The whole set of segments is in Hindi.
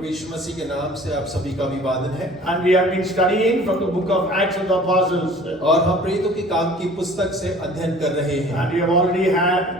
प्रभु यीशु मसीह के नाम से आप सभी का अभिवादन है। And we have been studying from the book of Acts of the Apostles. और हम प्रेरितों के काम की पुस्तक से अध्ययन कर रहे हैं। And we have already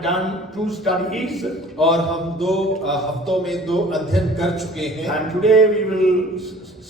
done 2 studies. और हम 2 हफ्तों में 2 अध्ययन कर चुके हैं। And today we will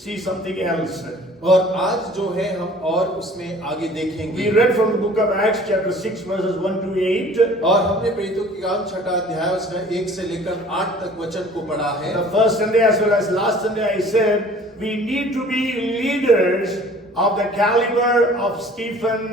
see something else. और आज जो है हम और उसमें आगे देखेंगे। We read from the book of Acts chapter 6 verses 1 to 8. और हमने प्रेरितों के काम 6वां अध्याय उसमें 1 से लेकर 8 तक वचन को पढ़ा है। The first Sunday as well as last Sunday I said we need to be leaders of the caliber of Stephen,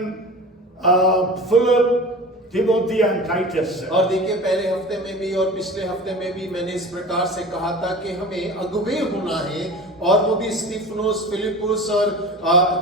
Philip, Timothy and Titus. और देखिए पहले हफ्ते में भी और पिछले हफ्ते में भी मैंने इस प्रकार से कहा था कि हमें अगुवे होना है और वो भी स्टीफनोस, फिलिपुस और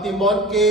तिमोन के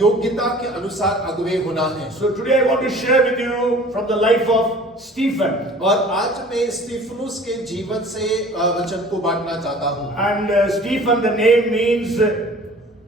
योग्यता के अनुसार अगुवे होना है। So today I want to share with you from the life of Stephen. और आज मैं स्टीफनुस के जीवन से वचन को बांटना चाहता हूँ। And Stephen, the name means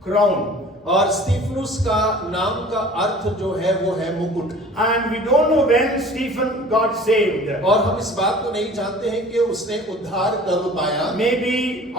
crown. और स्टीफनुस का नाम का अर्थ जो है वो है मुकुट। And we don't know when Stephen got saved. और हम इस बात को नहीं जानते हैं कि उसने उद्धार कब पाया। Maybe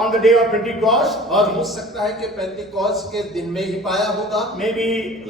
on the day of Pentecost. और हो सकता है कि पेंटिकॉस्ट के दिन में ही पाया होगा। Maybe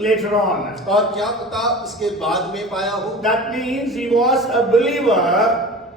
later on. और क्या पता उसके बाद में पाया हो। That means he was a believer,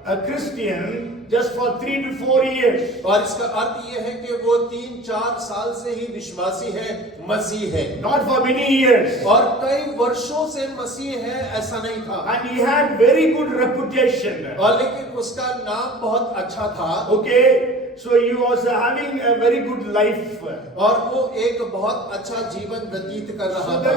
a Christian, just for 3 to 4 years. और इसका अर्थ ये है कि वो 3-4 साल से ही विश्वासी है, मसीह है। Not for many years. और कई वर्षों से मसीह है ऐसा नहीं था। And he had very good reputation. और लेकिन उसका नाम बहुत अच्छा था। Okay. So he was having a very good life. और वो एक बहुत अच्छा जीवन व्यतीत कर रहा So there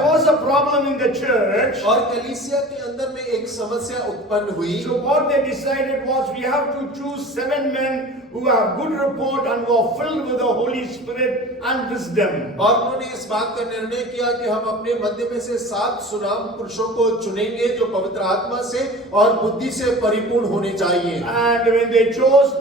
था। was a problem in the church. और कलीसिया के अंदर में एक समस्या उत्पन्न हुई। So what they decided was we have to choose 7 men who have good report and who are filled with the Holy Spirit and wisdom. और उन्होंने इस बात का निर्णय किया कि हम अपने मध्य में से 7 सुनाम पुरुषों को चुनेंगे जो पवित्र आत्मा से और बुद्धि से परिपूर्ण होने चाहिए। And when they chose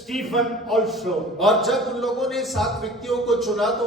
Stephen also. और जब उन लोगों ने 7 व्यक्तियों को चुना तो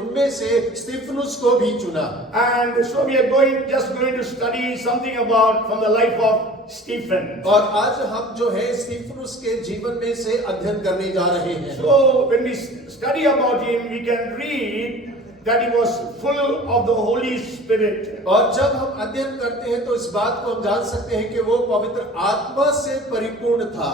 उनमें से स्टीफनुस को भी चुना। And so we are just going to study something about from the life of Stephen. और आज हम जो है स्टीफनुस के जीवन में से अध्ययन करने जा रहे हैं। So when we study about him, we can read that he was full of the Holy Spirit. और जब हम अध्ययन करते हैं तो इस बात को हम जान सकते हैं कि वो पवित्र आत्मा से परिपूर्ण था।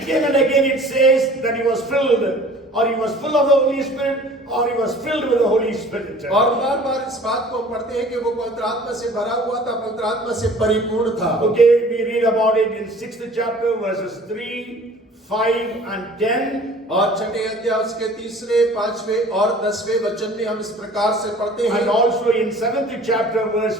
Again and again it says that he was filled, or he was full of the Holy Spirit, or he was filled with the Holy Spirit. और बार-बार इस बात को हम पढ़ते हैं कि वो पवित्र आत्मा से भरा हुआ था, पवित्र आत्मा से परिपूर्ण था। Okay, we read about it in 6th chapter verses 3, 5 and 10. और 6वें अध्याय उसके 3, 5वें और 10वें वचन में हम इस प्रकार से पढ़ते हैं। And also in 7th chapter verse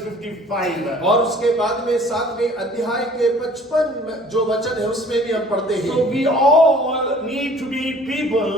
55. और उसके बाद में 7वें अध्याय के 55 जो वचन है उसमें भी हम पढ़ते हैं। So we all need to be people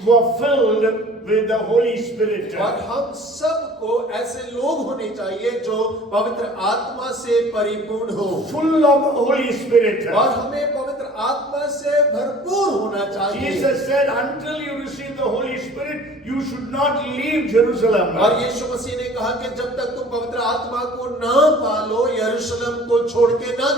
who are filled with the Holy Spirit. और हम सबको ऐसे लोग होने चाहिए जो पवित्र आत्मा से परिपूर्ण हो। Full of the Holy Spirit. और हमें पवित्र आत्मा से भरपूर होना चाहिए। Jesus said, until you receive the Holy Spirit, you should not leave Jerusalem. और यीशु मसीह ने कहा कि जब तक तुम पवित्र आत्मा को ना पालो यरूशलेम को छोड़ के ना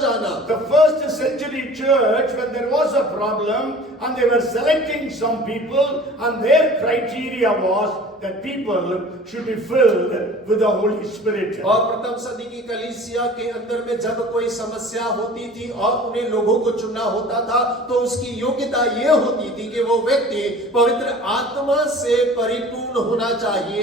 जाना। The first century church, when there was a problem and they were selecting some people, and their criteria was that people should be filled with the Holy Spirit. और प्रथम सदी की कलीसिया के अंदर में जब कोई समस्या होती थी और उन्हें लोगों को चुनना होता था तो उसकी योग्यता ये होती थी कि वो व्यक्ति पवित्र आत्मा से परिपूर्ण होना चाहिए।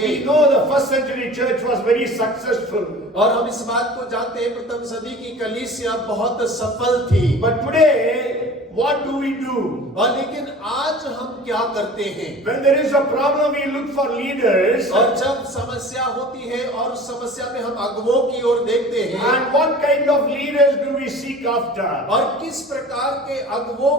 We know the first century church was very successful. और हम इस बात को जानते हैं प्रथम सदी की कलीसिया बहुत सफल थी। But today, what do we do? और लेकिन आज हम क्या करते हैं? When there is a problem, we look for leaders. और जब समस्या होती है और उस समस्या में हम अगुवों की ओर देखते हैं। And what kind of leaders do we seek after? और किस प्रकार के अगुवों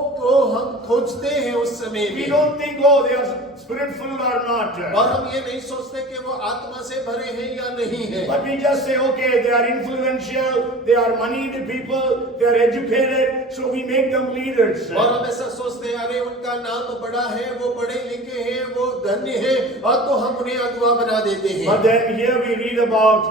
को हम खोजते हैं उस समय We में? don't think, oh, they are spirit-filled or not. और हम ये नहीं सोचते कि वो आत्मा से भरे हैं या नहीं है। But we just say, okay, they are influential, they are moneyed people, they are educated, so we make them leaders. और हम ऐसा सोचते हैं अरे उनका नाम बड़ा है, वो पढ़े लिखे हैं, वो धन्य है और तो हम उन्हें अगुवा बना देते हैं। But then here we read about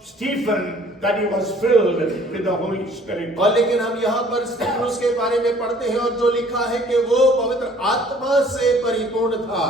Stephen that he was filled with the Holy Spirit. और लेकिन हम यहाँ पर स्तिफनुस के बारे में पढ़ते हैं और जो लिखा है कि वो पवित्र आत्मा से परिपूर्ण था।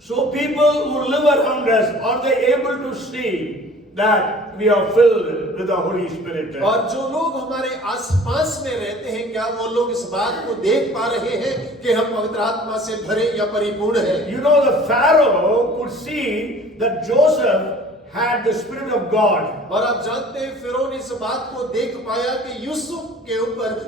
So people who live around us, are they able to see that we are filled with the Holy Spirit? और जो लोग हमारे आसपास में रहते हैं, क्या वो लोग इस बात को देख पा रहे हैं कि हम पवित्र आत्मा से भरे या परिपूर्ण हैं? You know, the Pharaoh could see that Joseph had the Spirit of God. और आप जानते हैं फिरौन इस बात को देख पाया कि यूसुफ के ऊपर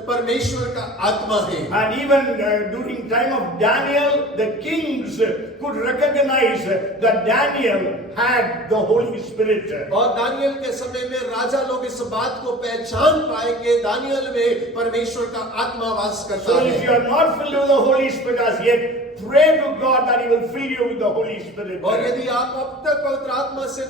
परमेश्वर का आत्मा है। And even during time of Daniel, the kings could recognize that Daniel had the Holy Spirit. और दानियल के समय में राजा लोग इस बात को पहचान पाए कि दानियल में परमेश्वर का आत्मा वास करता So है। if you are not filled with the Holy Spirit as yet, pray to God that He will fill you with the Holy Spirit. और यदि आप अब तक पवित्र आत्मा से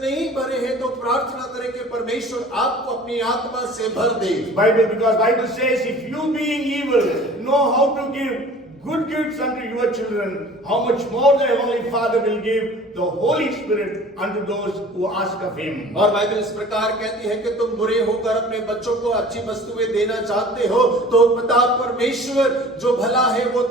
नहीं भरे हैं तो प्रार्थना करें कि परमेश्वर आपको अपनी आत्मा से भर दे। Because Bible says, if you being evil know how to give good gifts unto your children, how much more the Heavenly Father will give the Holy Spirit unto those who ask of Him. और बाइबल इस प्रकार कहती है कि तुम बुरे होकर अपने बच्चों को अच्छी वस्तुएं देना चाहते हो, तो पिता परमेश्वर जो भला है वो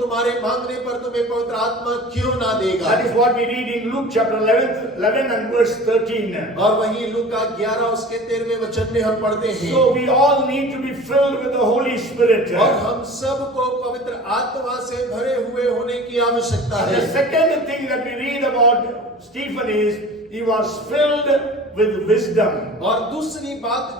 तुम्हारे मांगने पर तुम्हें पवित्र आत्मा क्यों ना देगा? That is what we read in Luke chapter 11 and verse 13. और वही लूका 11 उसके 13वें वचन में हम पढ़ते हैं। So we all need to be filled with the Holy Spirit. और हम सबको पवित्र आत्मा से भरे हुए होने की आवश्यकता है। The second thing that we read about Stephen is he was filled with wisdom. और दूसरी बात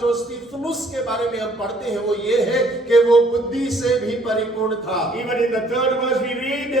जो स्तिफनुस के बारे में हम पढ़ते हैं वो ये है कि वो बुद्धि से भी परिपूर्ण था। Even in the third verse we read,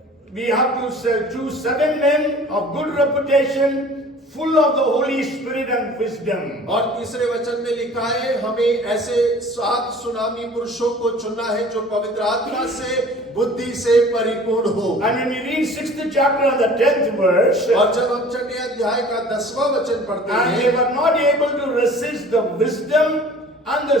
we have to choose 7 men of good reputation, full of the Holy Spirit and wisdom. और तीसरे वचन में लिखा है हमें ऐसे 7 सुनामी पुरुषों को चुनना है जो पवित्र आत्मा से बुद्धि से परिपूर्ण हो। And when we read 6th chapter and the 10th verse, और जब हम 6ठे अध्याय का 10वां वचन पढ़ते and they हैं, were not able to resist the wisdom and the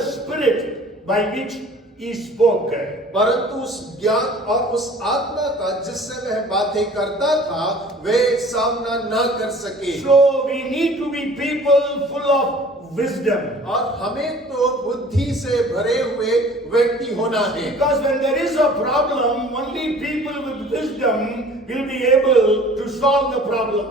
spirit by which he spoke. परंतु उस ज्ञान और उस आत्मा का जिससे वह बातें करता था वे सामना न कर सके। So we need to be people full of wisdom. और हमें तो बुद्धि से भरे हुए व्यक्ति होना है। Because when there is a problem, only people with wisdom will be able to solve the problem.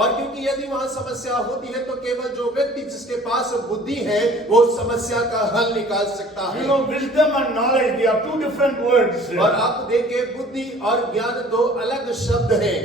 और क्योंकि यदि वहां समस्या होती है तो केवल जो व्यक्ति जिसके पास बुद्धि है वो समस्या का हल निकाल सकता है। You know, wisdom and knowledge, they are 2 different words. और आप देखें बुद्धि और ज्ञान 2 अलग शब्द हैं।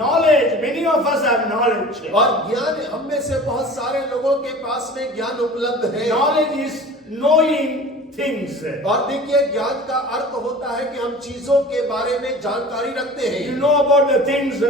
Knowledge, many of us have knowledge. और ज्ञान हम में से बहुत सारे लोगों के पास में ज्ञान उपलब्ध है। Knowledge is knowing things. और देखिए ज्ञान का अर्थ होता है कि हम चीजों के बारे में जानकारी रखते हैं। You know about the things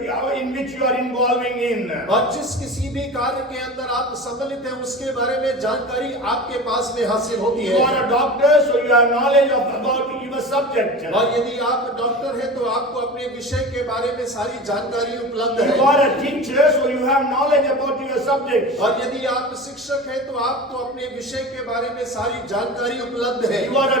in which you are involving in. और जिस किसी भी कार्य के अंदर आप सम्मिलित हैं उसके बारे में जानकारी आपके पास में हासिल होती You है। are a doctor, so you have knowledge about your subject. और यदि आप डॉक्टर हैं तो आपको अपने विषय के बारे में सारी जानकारी उपलब्ध है। You are a teacher, so you have knowledge about your subject. और यदि आप शिक्षक हैं तो आपको अपने विषय के बारे में सारी जानकारी उपलब्ध है। You are a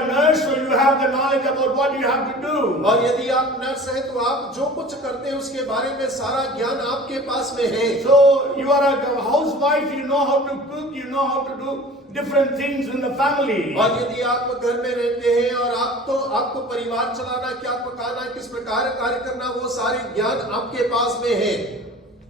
nurse, so you have the knowledge about what you have to do. और यदि आप नर्स हैं तो आप जो कुछ करते हैं उसके बारे में सारा ज्ञान आपके पास में है। So you are a housewife, you know how to cook, you know how to do different things in the family. और यदि आप घर में रहते हैं और आपको परिवार चलाना, क्या पकाना, किस प्रकार कार्य करना, वो सारे ज्ञान आपके पास में है।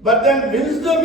But then wisdom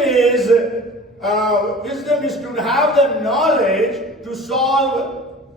is to have the knowledge to solve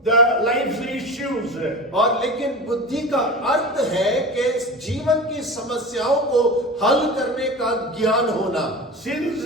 the life's issues. और लेकिन बुद्धि का अर्थ है कि जीवन की समस्याओं को हल करने का ज्ञान होना। Since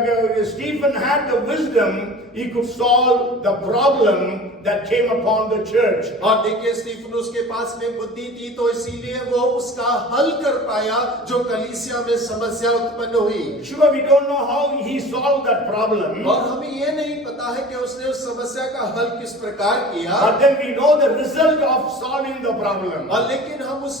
Stephen had the wisdom, he could solve the problem that came upon the church. और देखिए स्तिफनुस के पास में बुद्धि थी तो इसीलिए वो उसका हल कर पाया जो कलीसिया में समस्या उत्पन्न हुई। Sure, we don't know how he solved that problem. और हमें ये नहीं पता है कि उसने उस समस्या का हल किस प्रकार किया। But then we know the result of solving the problem. और लेकिन हम उस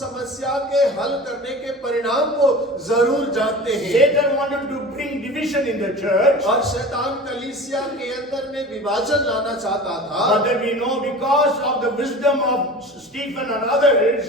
समस्या के हल करने के परिणाम को जरूर जानते हैं। Satan wanted to bring division in the church. और शैतान कलीसिया के अंदर में विभाजन लाना चाहता था। But then we know because of the wisdom of Stephen and others,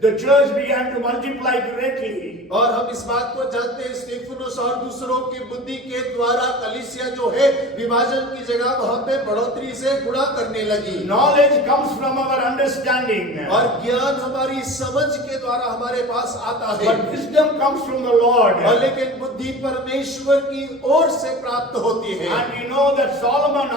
the church began to multiply greatly. और हम इस बात को जानते हैं, स्टेफनुस और दूसरों की बुद्धि के द्वारा कलीसिया जो है विभाजन की जगह वहां पे बढ़ोतरी से गुणा करने लगी। Knowledge comes from our understanding, और ज्ञान हमारी समझ के द्वारा हमारे पास आता है, but wisdom comes from the Lord. और लेकिन बुद्धि परमेश्वर की ओर से प्राप्त होती है। And we know that Solomon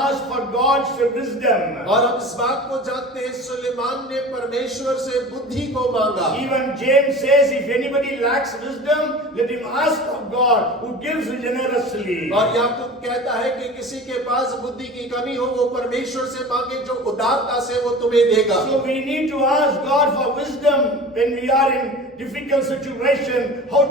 asked for God's wisdom. और हम इस बात को जानते हैं, सुलेमान ने परमेश्वर से बुद्धि को मांगा। Even James says, if anybody lacks wisdom, let him ask of God, who gives generously. और याकूब कहता है कि किसी के पास बुद्धि की कमी हो वो परमेश्वर से मांगे, जो उदारता से वो तुम्हें देगा। So we need to ask God for wisdom when we are in difficult situation, how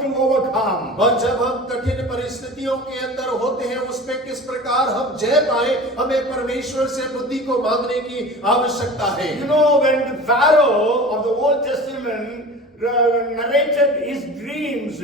to overcome. और जब हम कठिन परिस्थितियों के अंदर होते हैं, उस पे किस प्रकार हम जय पाए, हमें परमेश्वर से बुद्धि को मांगने की आवश्यकता है। You know, when the Pharaoh of the Old Testament narrated his dreams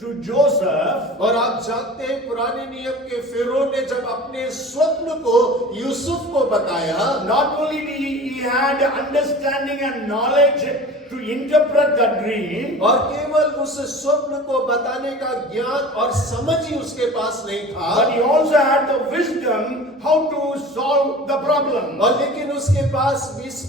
to Joseph, और आप जानते हैं पुराने नियम के फिरौन ने जब अपने स्वप्न को यूसुफ को बताया, not only did he had understanding and knowledge to interpret the dream, और केवल उस स्वप्न को बताने का ज्ञान और समझ ही उसके पास नहीं था, but he also had the wisdom how to solve the problem. और लेकिन उसके पास इस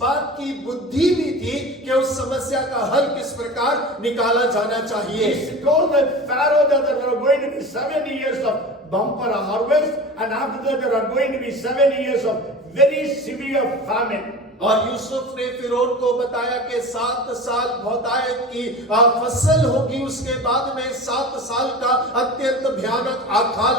बात की बुद्धि भी थी कि उस समस्या का हल किस प्रकार निकाला जाना चाहिए। He told the Pharaoh that there are going to be 7 years of bumper harvest, and after that there are going to be 7 years of very severe famine. और यूसुफ ने फिरौन को बताया कि 7 साल बहुतायत की फसल होगी, उसके बाद में 7 साल का अत्यंत भयानक अकाल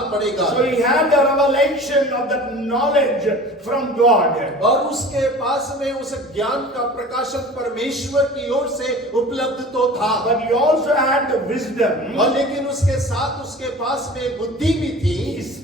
पड़ेगा। So he had the revelation of that knowledge from God. और उसके पास में उस ज्ञान का प्रकाशन परमेश्वर की ओर से उपलब्ध तो था, But he also had the wisdom. और लेकिन उसके साथ उसके पास में बुद्धि भी थी।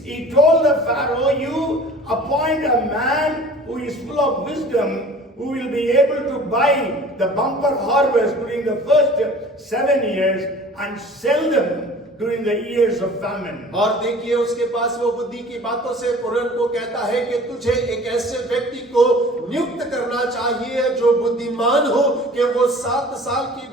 He told the Pharaoh, you appoint a man who is full of wisdom, who will be able to buy the bumper harvest during the first 7 years and sell them during the years of famine. और देखिए उसके पास वो बुद्धि की बातों से फिरौन को कहता है कि तुझे एक ऐसे व्यक्ति को नियुक्त करना चाहिए जो बुद्धिमान हो, कि वो 7 साल की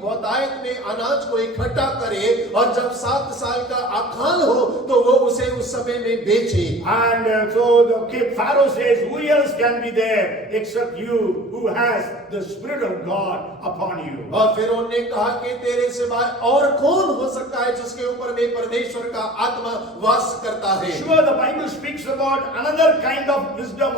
बहुतायत में अनाज को इकट्ठा करे, और जब 7 साल का अकाल हो तो वो उसे उस समय में बेचे। And so the Pharaoh says, who else can be there except you, who has the Spirit of God upon you? और फिरौन ने कहा कि तेरे सिवाय और कौन हो सकता है जिसके ऊपर में परमेश्वर का आत्मा वास करता है। Sure, the Bible speaks about another kind of wisdom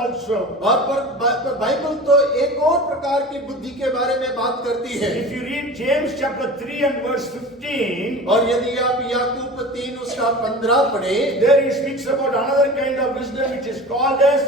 also. और पर बाइबल तो एक और प्रकार की बुद्धि के बारे में बात करती है। If you read James chapter 3 and verse 15, और यदि आप याकूब 3 उसका 15 पढ़े, there he speaks about another kind of wisdom which is called as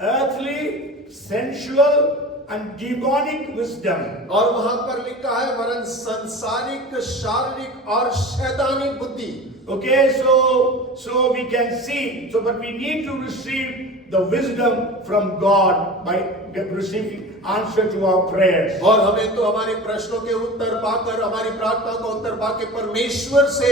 earthly, sensual and demonic wisdom. और वहां पर लिखा है वरन संसारिक, शारीरिक और शैतानी बुद्धि। Okay, so we can see, but we need to receive the wisdom from God by receiving answer to our prayers. और हमें तो हमारे प्रश्नों के उत्तर पाकर, हमारी प्रार्थना का उत्तर पाकर परमेश्वर से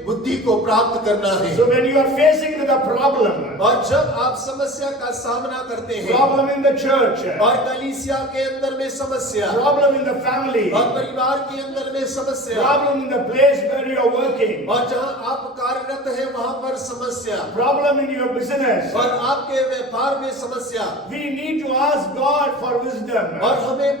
बुद्धि को प्राप्त करना है। So when you are facing with a problem, और जब आप समस्या का सामना करते हैं, problem in the church, और कलीसिया के अंदर में समस्या, problem in the family, और परिवार के अंदर में समस्या, problem in the place where you are working, और जहां आप कार्यरत हैं वहां पर समस्या, problem in your business, और आपके व्यापार में समस्या, we need to ask God for wisdom. और हमें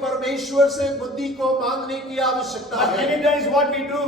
परमेश्वर से बुद्धि को मांगने की आवश्यकता But है। many times what we do,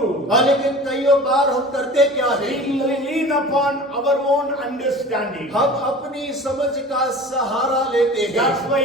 लेकिन कई बार हम करते क्या है, we lean upon our own understanding. हम अपनी समझ का सहारा लेते हैं। That's why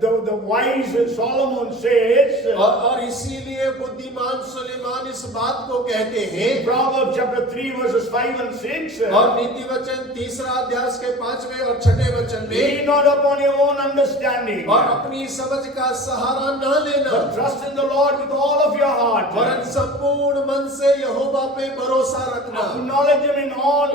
the wise Solomon says, और इसीलिए बुद्धिमान सुलेमान इस बात को कहते हैं, Proverbs chapter 3 verses 5 and 6, और नीति वचन 3 अध्याय के 5वें और 6वें वचन में, lean not upon your own understanding, और अपनी समझ का सहारा न लेना, but trust in the Lord with all of your heart. वरन संपूर्ण मन से यहोवा पे भरोसा रखना, Acknowledge him in all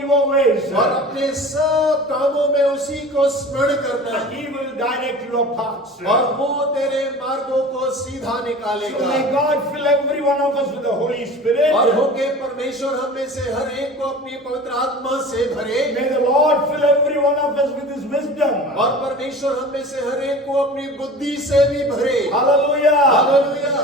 evil ways, और अपने सब कामों में उसी को स्मरण करना, and he will direct your paths. और वो तेरे मार्गों को सीधा So निकालेगा। may God fill every one of us with the Holy Spirit. और होके परमेश्वर हम में से हर एक को अपनी पवित्र आत्मा से भरे, May the Lord fill every one of us with his wisdom. और परमेश्वर हम में से हर एक को अपनी बुद्धि से भी भरे। Hallelujah. Hallelujah.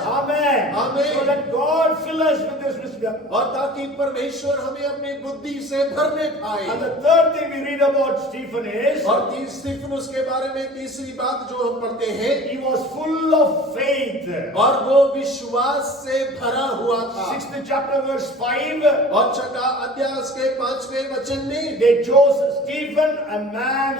Amen. Amen. So let God fill us with this wisdom. और ताकि परमेश्वर हमें अपनी बुद्धि से भरने पाए। And the third thing we read about Stephen is और स्तिफनुस के बारे में तीसरी बात जो हम पढ़ते हैं, he was full of faith. और वो विश्वास से भरा हुआ था। 6th chapter verse 5. और छठा अध्याय के 5वें वचन में They chose Stephen, a man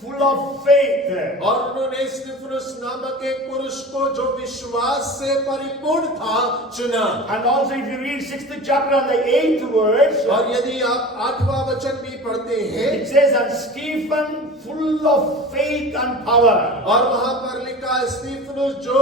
full of faith. और उन्होंने स्तिफनुस नामक एक पुरुष को जो विश्वास से परिपूर्ण था चुना। And also if you read 6th chapter and the 8th verse, और यदि आप 8वां वचन भी पढ़ते हैं, it says, and Stephen full of faith and power. और वहां पर लिखा है स्तिफनुस जो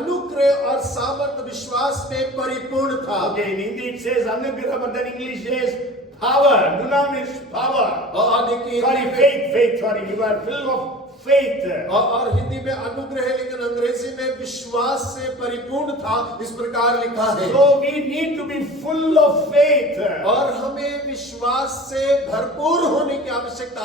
अनुग्रह और सामर्थ विश्वास में परिपूर्ण था। Okay, in Hindi it says anugrah, but then English says power. Dunamis, power. और देखिए Sorry, faith, sorry. You are full of faith. और हिंदी में अनुग्रह है, लेकिन अंग्रेजी में विश्वास से परिपूर्ण था, इस प्रकार लिखा है। So we need to be full of faith. और हमें विश्वास से भरपूर होने की आवश्यकता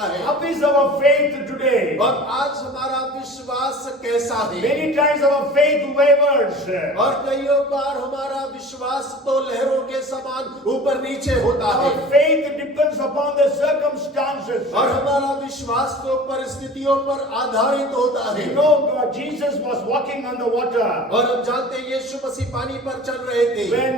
है। How is our faith today? और आज हमारा विश्वास कैसा है? Many times our faith wavers. और कई बार हमारा विश्वास तो लहरों के समान ऊपर नीचे होता है। Our faith depends upon the circumstances. और हमारा विश्वास तो परिस्थितियों पर आधारित होता है। You know, Jesus was walking on the water. और हम जानते हैं यीशु मसीह पानी पर चल रहे थे।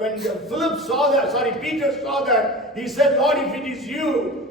When Philip saw that, Peter saw that, he said, Lord, if it is you,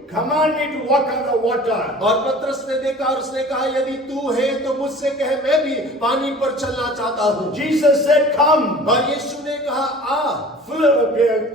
command me to walk on the water. और पतरस ने देखा और उसने कहा यदि तू है तो मुझसे कहे, मैं भी पानी पर चलना चाहता हूँ। Jesus said, come. और यीशु ने कहा आ।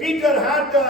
Peter had the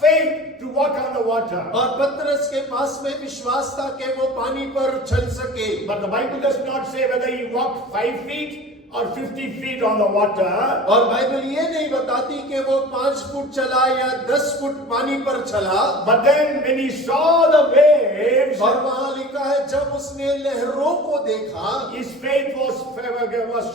faith to walk on the water. और पतरस के पास में विश्वास था कि वो पानी पर चल सके। But the Bible does not say whether he walked 5 feet or 50 feet on the water. और बाइबल ये नहीं बताती कि वो 5 फुट चला या 10 फुट पानी पर चला। But then when he saw the waves, और वहां लिखा है जब उसने लहरों को देखा, his faith was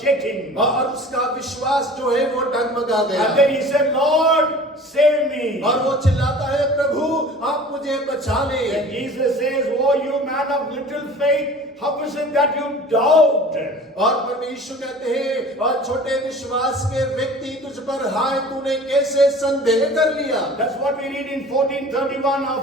shaking. और उसका विश्वास जो है वो डगमगा गया। And then he said, Lord, save me. और वो चिल्लाता है, प्रभु आप मुझे बचा ले। And Jesus says, oh you man of little faith, how is it that you doubt? और परमेश्वर कहते हैं, और छोटे विश्वास के व्यक्ति तुझ पर हाय तूने कैसे संदेह कर लिया। That's what we read in 14:31 of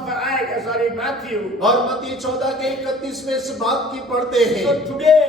Matthew. और मत्ती 14 के 31 में इस बात की पढ़ते हैं। So today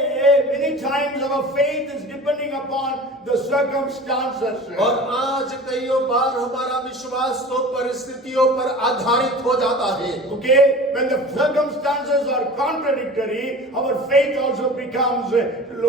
many times our faith is depending upon the circumstances. और आज कई बार हमारा विश्वास तो परिस्थितियों पर आधारित हो जाता है। Okay, when the circumstances are contradictory, our faith also becomes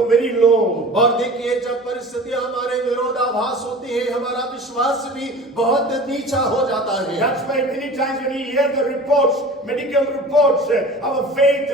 very low. और देखिए जब परिस्थितियां हमारे विरोधाभास होती है, हमारा विश्वास भी बहुत नीचा हो जाता है। That's why many times when we hear the reports, medical reports, our faith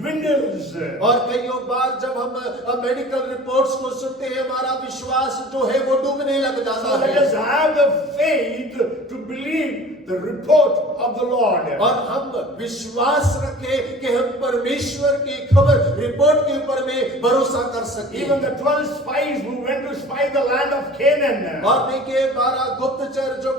dwindles. और कई बार जब हम मेडिकल रिपोर्ट्स को सुनते हैं, हमारा विश्वास जो है वो डूबने लग जाता So let है। us have the faith to believe the report of the Lord. और हम विश्वास रखें कि हम परमेश्वर की खबर रिपोर्ट के ऊपर में भरोसा कर सकें। Even the 12 spies who went to spy the land of Canaan, और देखिए 12 गुप्तचर जो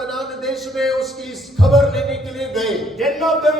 कनान देश में उसकी खबर लेने के लिए गए, 10 of them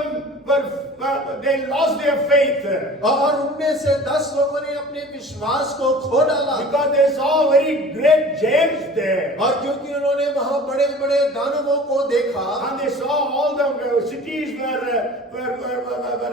they lost their faith और उनमें से 10 लोगों ने अपने विश्वास को खो डाला, because they saw very great giants there. और क्योंकि उन्होंने वहां बड़े बड़े दानवों को देखा, And they saw all the cities were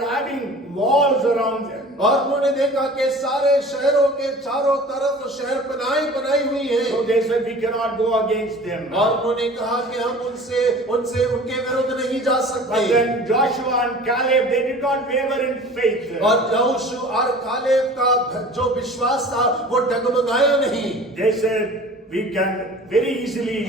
having walls around them. और उन्होंने देखा कि सारे शहरों के चारों तरफ शहर बनाई हुई है। So they said, we cannot go against them. और उन्होंने कहा कि हम उनके विरुद्ध नहीं जा But सकते। then Joshua and Caleb, they did not waver in faith. और यहोशू और कालेब का जो विश्वास था वो डगमगाया नहीं। They said, we can very easily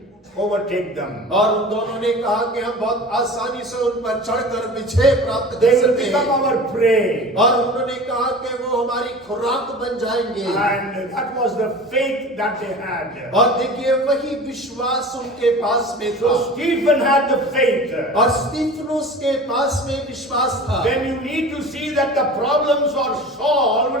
overtake them. और उन दोनों ने कहा कि हम बहुत आसानी से उन पर चढ़कर विजय प्राप्त They कर will सकते become हैं। our prey. और उन्होंने कहा कि वो हमारी खुराक बन जाएंगे। And that was the faith that they had. और देखिए वही विश्वास उनके पास में था। So Stephen had the faith. और स्तिफनुस के पास में विश्वास था। When you need to see that the problems are solved,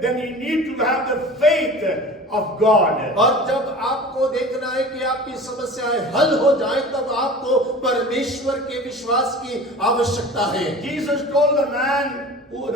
then you need to have the faith of God. और जब आपको देखना है कि आपकी समस्याएं हल हो जाए, तब आपको परमेश्वर के विश्वास की आवश्यकता है। Jesus told the man,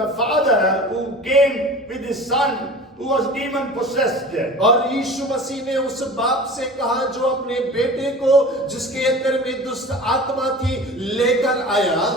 the father who came with his son who was demon possessed. और यीशु मसीह ने उस बाप से कहा जो अपने बेटे को, जिसके अंदर में दुष्ट आत्मा थी, लेकर आया।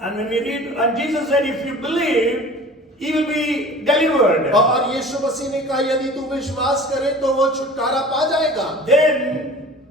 And when we read, and Jesus said, if you believe, he will be delivered. और यीशु मसीह ने कहा यदि तू विश्वास करे तो वो छुटकारा पा जाएगा। Then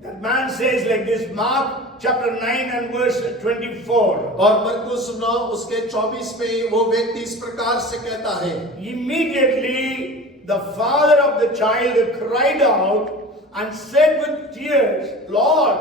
that man says like this, Mark chapter 9 and verse 24. और मरकुस 9 उसके 24 में वो व्यक्ति इस प्रकार से कहता है, Immediately the father of the child cried out and said with tears, Lord,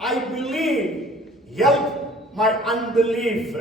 I believe, help my unbelief.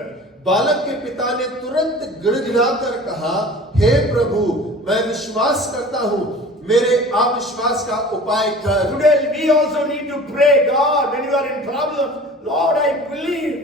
बालक के पिता ने तुरंत गिड़गिड़ाकर कहा, हे प्रभु, मैं विश्वास करता हूँ, मेरे अविश्वास का उपाय कर। Today we also need to pray, God, when you are in problem, Lord, I believe,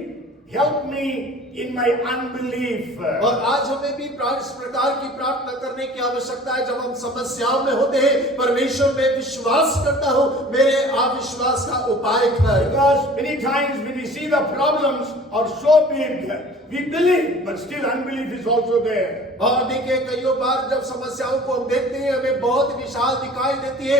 help me in my unbelief. और आज हमें भी इस प्रकार की प्रार्थना करने की आवश्यकता है। जब हम समस्याओं में होते हैं, परमेश्वर में विश्वास करता हूँ, मेरे अविश्वास का उपाय कर। Because many times when we see the problems are so big, we believe, but still unbelief is also there. और देखिए कई बार जब समस्याओं को हम देखते हैं, हमें बहुत विशाल दिखाई देती है,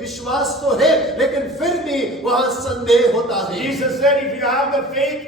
विश्वास तो है, लेकिन फिर भी वहाँ संदेह होता है। Jesus said, if you have the faith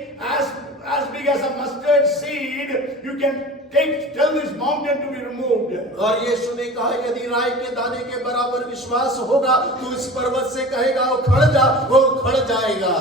as big as a mustard seed, you can tell this mountain to be removed. और यीशु ने कहा यदि राई के दाने के बराबर विश्वास होगा तो इस पर्वत से कहेगा वो खड़ जा, वो खड़ जाएगा।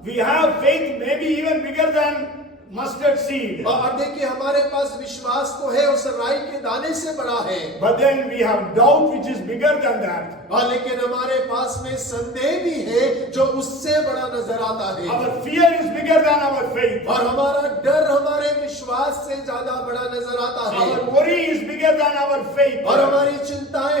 We have faith maybe even bigger than mustard seed. और देखिए हमारे पास विश्वास तो है, उस राई के दाने से बड़ा है। But then we have doubt which is bigger than that. और लेकिन हमारे पास में संदेह भी है जो उससे बड़ा नजर आता है। Our fear is bigger than our faith. और हमारा डर हमारे विश्वास से ज्यादा बड़ा नजर आता है। Our worry is bigger than our faith. और हमारी चिंताएं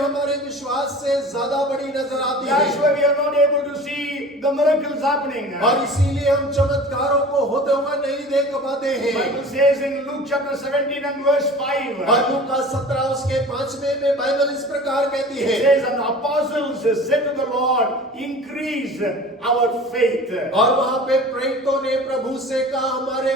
हमारे विश्वास से ज्यादा बड़ी नजर आती है। That's why we are not able to see the miracles happening. और इसीलिए हम चमत्कारों को होते हुए नहीं देख पाते हैं। Bible says in Luke chapter 17 and verse 5. और लूका 17 उसके 5वें में बाइबल इस प्रकार कहती है। It says, and the apostles said to the Lord, increase our faith. और वहाँ पे प्रेरितों ने प्रभु से कहा हमारे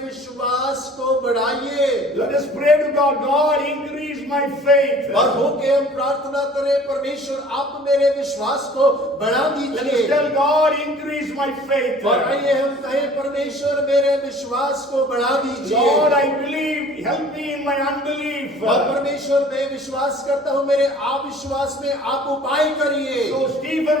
विश्वास को बढ़ाइए। Let us pray to God, God increase my faith. और होके हम प्रार्थना करें परमेश्वर आप मेरे विश्वास को बढ़ा Let us दीजिए। tell God increase my faith. और आइए हम कहें परमेश्वर मेरे विश्वास को बढ़ा दीजिए। Lord, I believe, help me in my unbelief. और परमेश्वर मैं विश्वास करता हूँ, मेरे अविश्वास में आप उपाय करिए। So Stephen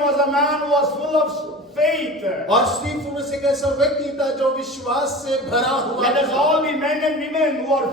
was a man who was full of faith. और स्टीफनुस एक ऐसा व्यक्ति था जो विश्वास से भरा हुआ Let us था। all be men and women who are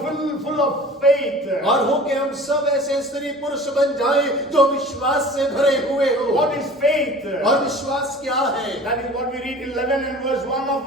full of faith. और हो के हम सब ऐसे स्त्री पुरुष बन जाएं जो विश्वास से भरे हुए हो। What is faith? और विश्वास क्या है? That is what we read in 11 and verse 1 of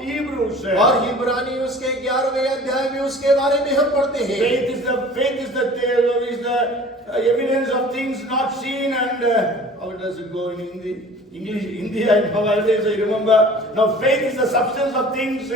Hebrews. और इब्रानी उसके 11वें अध्याय में उसके बारे में हम पढ़ते हैं। Faith is the evidence of things not seen, and how does it go in Hindi I know always I remember. Now faith is the substance of things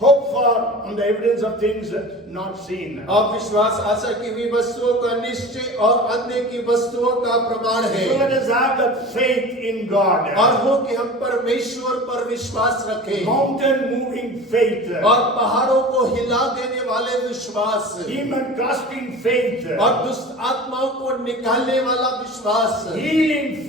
hoped for and the evidence of things not seen. अब विश्वास आशा की हुई वस्तुओं का निश्चय और अन्य की वस्तुओं का प्रमाण है। So let us have that faith in God. और हो कि हम परमेश्वर पर विश्वास रखें। Mountain moving faith. और पहाड़ों को हिला देने वाले विश्वास। Demon casting faith. और दुष्ट आत्माओं को निकालने वाला विश्वास। Healing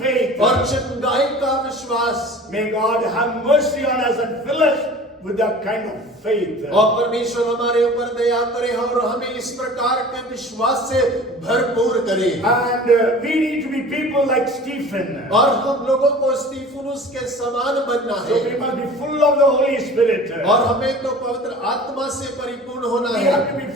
faith. और चंगाई का विश्वास। May God have mercy on us and fill us with that kind of faith. और परमेश्वर हमारे ऊपर दया करे और हमें इस प्रकार के विश्वास से भरपूर करे। And we need to be people like Stephen. और हम लोगों को स्टीफनुस के समान बनना So है। we must be full of the Holy Spirit. और हमें तो पवित्र आत्मा से परिपूर्ण होना We है। have to be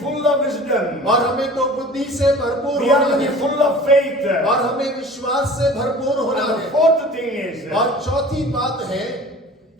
full of wisdom. और हमें तो बुद्धि से भरपूर We have होना to be है। full of faith. और हमें विश्वास से भरपूर होना And the है। fourth thing is, और चौथी बात है,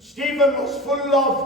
Stephen was full of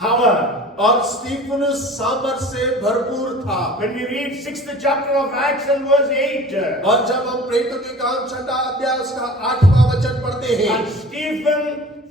power. और स्टीफनुस सामर्थ से भरपूर था। When we read 6th chapter of Acts and verse 8, और जब हम प्रेरितों के काम 6वां अध्याय उसका 8वां वचन पढ़ते हैं, and Stephen,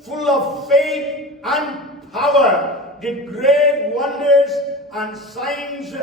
full of faith and power, did great wonders and signs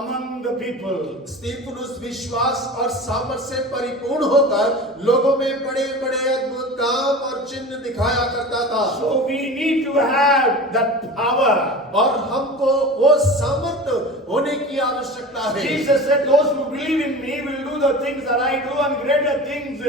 among the people. स्तिफनुस विश्वास और सामर्थ से परिपूर्ण होकर लोगों में बड़े बड़े अद्भुत काम और चिन्ह दिखाया करता था। So we need to have that power. और हमको वो सामर्थ होने की आवश्यकता है। Jesus said, "Those who believe in me will do the things that I do, and greater things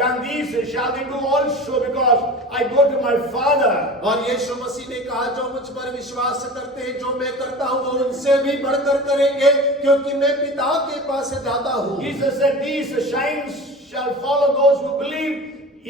than these shall they do also, because I go to my Father." और यीशु मसीह ने कहा, जो मुझ पर विश्वास करते हैं, जो मैं करता हूँ वो उनसे भी बढ़कर करेंगे, क्योंकि मैं पिता के पास जाता हूँ। Jesus said, "These signs shall follow those who believe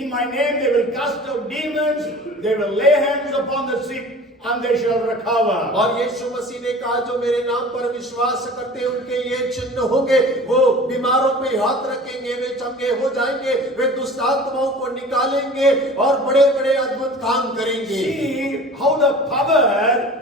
in my name. They will cast out demons, they will lay hands upon the sick, and they shall recover." और यीशु मसीह ने कहा, जो मेरे नाम पर विश्वास करते हैं उनके ये चिन्ह होंगे, वो बीमारों पे हाथ रखेंगे, वे चंगे हो जाएंगे, वे दुष्ट आत्माओं को निकालेंगे और बड़े बड़े अद्भुत काम करेंगे। See how the power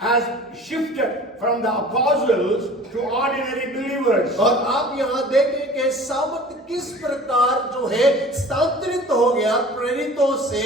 has shifted from the apostles to ordinary believers. और आप यहाँ देखें कि सामर्थ किस प्रकार जो है स्थानांतरित हो गया प्रेरितों से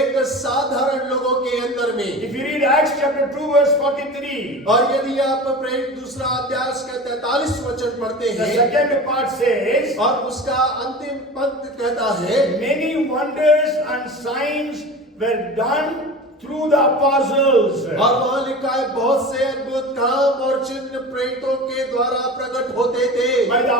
एक साधारण लोगों के अंदर में। If you read Acts chapter 2 verse 43, और यदि आप प्रेरित दूसरा अध्याय उसका 43 वचन पढ़ते the हैं, second part says, और उसका अंतिम पंक्ति कहता है, "Many wonders and signs were done through the apostles." और वहां लिखा है, बहुत से अद्भुत काम और चिन्ह प्रेरितों के द्वारा प्रकट होते थे। By the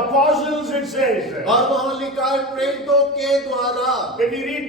apostles it says. और वहां लिखा है प्रेरितों के द्वारा। When you read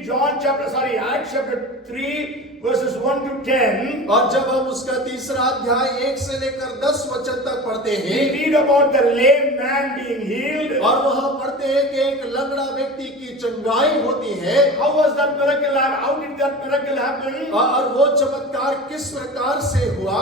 Acts chapter 3 verses 1 to 10, और जब हम उसका तीसरा अध्याय 1 से लेकर 10 वचन तक पढ़ते we हैं, read about the lame man being healed. और वहां पढ़ते हैं कि एक लंगड़ा व्यक्ति की चंगाई होती है। How was that miracle? How did that miracle happen? और वो चमत्कार किस प्रकार से हुआ,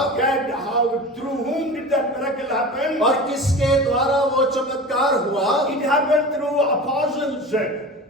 Through whom did that miracle happen? और किसके द्वारा वो चमत्कार हुआ? It happened through apostles,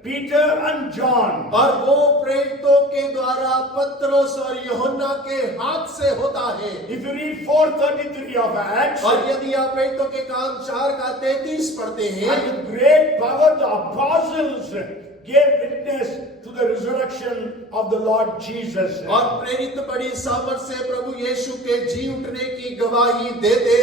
Peter and John. और वो प्रेरितों के द्वारा पतरस और यूहन्ना के हाथ से होता है। If you read 4:33 of Acts, और यदि आप प्रेरितों के काम 4 का 33 पढ़ते हैं, and with great power the apostles gave witness to the resurrection of the Lord Jesus. और प्रेरित बड़ी सामर्थ से प्रभु यीशु के जी उठने की गवाही देते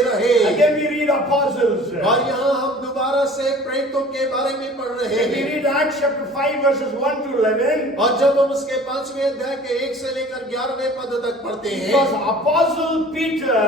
रहे। Again we read apostles. और यहाँ हम दोबारा से प्रेरितों के बारे में पढ़ रहे When we हैं। read Acts chapter 5 verses 1 to 11, और जब हम उसके 5वें अध्याय के 1 से लेकर 11वें पद तक पढ़ते it हैं, was Apostle Peter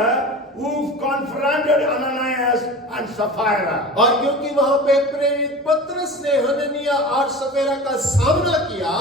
who confronted Ananias and Sapphira. और क्योंकि वहां पे प्रेरित पतरस ने हननिया और सफेरा का सामना किया,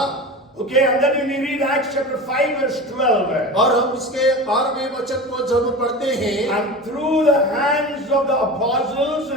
Okay, and then when we read Acts chapter 5 verse 12, और हम उसके 12वें वचन को जब पढ़ते हैं, and through the hands of the apostles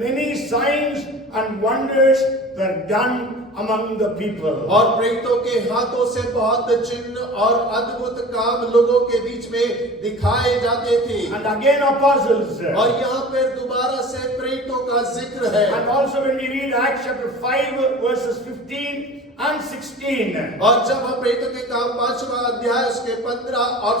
many signs and wonders were done among the people. और प्रेरितों के हाथों से बहुत चिन्ह और अद्भुत काम लोगों के बीच में दिखाए जाते थे। And again apostles. और यहाँ पर दोबारा से प्रेरितों का जिक्र है। And also when we read Acts chapter 5 verses 15 and 16. और जब हम प्रेरितों के काम 5वां अध्याय उसके 15 और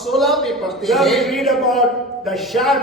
16 में पढ़ते There we हैं, read about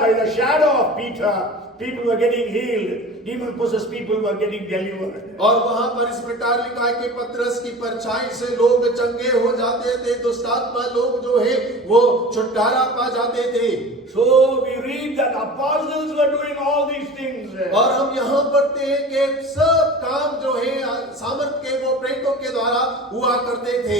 by the shadow of Peter, people were getting healed, demon possessed people were getting delivered. और वहां पर इस प्रकार लिखा है कि पतरस की परछाई से लोग चंगे हो जाते थे, दुष्टात्मा लोग जो है वो छुटकारा पा जाते थे। So we read that apostles were doing all these things. और हम यहाँ पढ़ते हैं कि सब काम जो है सामर्थ के वो प्रेरितों के द्वारा हुआ करते थे।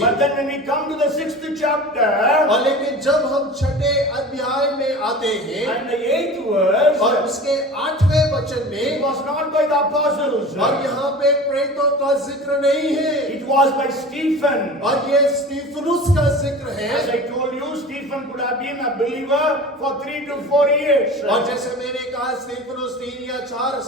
But then when we come to the 6th chapter और लेकिन जब हम 6ठे अध्याय में आते हैं and the 8th verse, और उसके 8वें वचन it में, was not by the apostles. और यहाँ पे प्रेरितों का जिक्र नहीं है, It was by Stephen. और ये स्तिफनुस का जिक्र है। As I told you, Stephen could have been a believer for 3 to 4 years. और जैसे मैंने कहा स्तिफनुस 3 या 4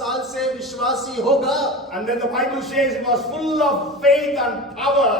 साल से विश्वासी होगा। And then the Bible says he was full of faith and power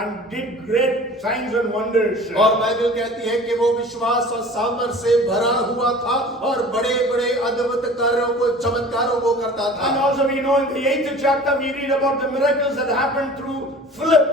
and did great signs and wonders. और बाइबल कहती है कि वो विश्वास और सामर्थ से भरा हुआ था और बड़े बड़े अद्भुत कार्यों को चमत्कारों को करता था। And also we know in the 8th chapter we read about the miracles that happened through Philip.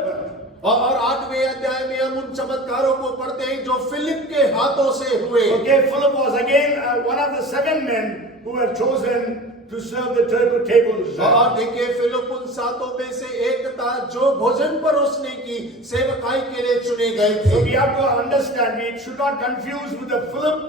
और 8वें अध्याय में हम उन चमत्कारों को पढ़ते हैं जो फिलिप के हाथों से हुए। Okay, Philip was again one of the 7 men who were chosen to serve the tables. और देखिए फिलिप उन 7 में से एक था जो भोजन परोसने की सेवकाई के लिए चुने गए So थे। we have to understand, we should not confuse with the Philip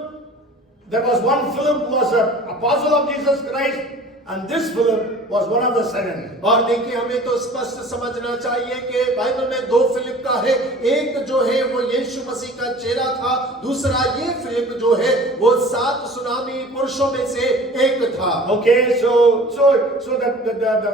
There was one Philip who was an apostle of Jesus Christ, and this Philip was one of the 7. और देखिए हमें तो स्पष्ट समझना चाहिए कि बाइबल में 2 फिलिप का है, एक जो है वो यीशु मसीह का चेला था, दूसरा ये फिलिप जो है वो 7 सुनामी पुरुषों में से एक था. Okay, so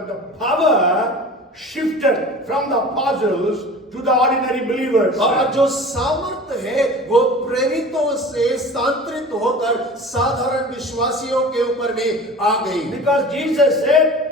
the power shifted from the apostles to the ordinary believers. और जो सामर्थ है वो प्रेरितों से स्थानांतरित होकर साधारण विश्वासियों के ऊपर में आ गई. Because Jesus said,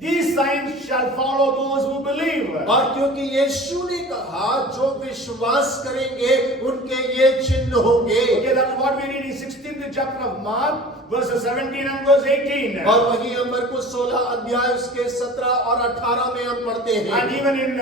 these signs shall follow those who believe. और क्योंकि यीशु ने कहा जो विश्वास करेंगे उनके ये चिन्ह होंगे. Okay, that's what we read in 16th chapter of Mark, verses 17 and verse 18. और वही हम मरकुस 16 अध्याय उसके 17 और 18 में हम पढ़ते हैं. And even in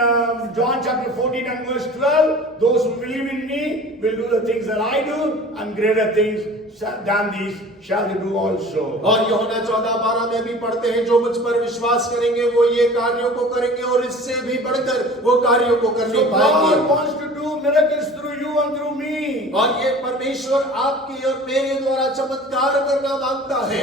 John chapter 14 and verse 12, those who believe in me will do the things that I do, and greater things than these shall they do also. और यूहन्ना 14:12 में भी पढ़ते हैं, जो मुझ पर विश्वास करेंगे वो ये कार्यों को करेंगे और इससे भी बढ़कर वो कार्यों को करने So पाएंगे. God wants to do miracles through you and through me. और ये परमेश्वर आपकी और मेरे द्वारा चमत्कार करना मांगता है.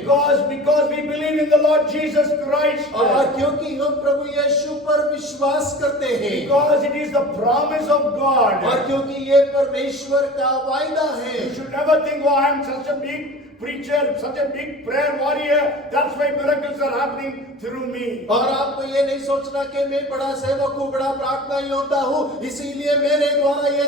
Because we believe in the Lord Jesus Christ. और क्योंकि हम प्रभु यीशु पर विश्वास करते हैं. Because it is the promise of God. और क्योंकि ये परमेश्वर का वायदा है. You should never think, oh, I am such a big preacher, such a big prayer warrior, that's why miracles are happening through me. और आपको ये नहीं सोचना कि मैं बड़ा सेवक हूँ, बड़ा प्रार्थना योद्धा हूँ, इसीलिए मेरे द्वारा ये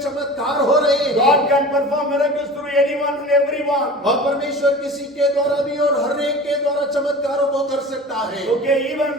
चमत्कार हो रहे हैं. God can perform miracles through anyone and everyone. और परमेश्वर किसी के द्वारा भी और हर एक के द्वारा चमत्कारों को कर सकता है. Okay, even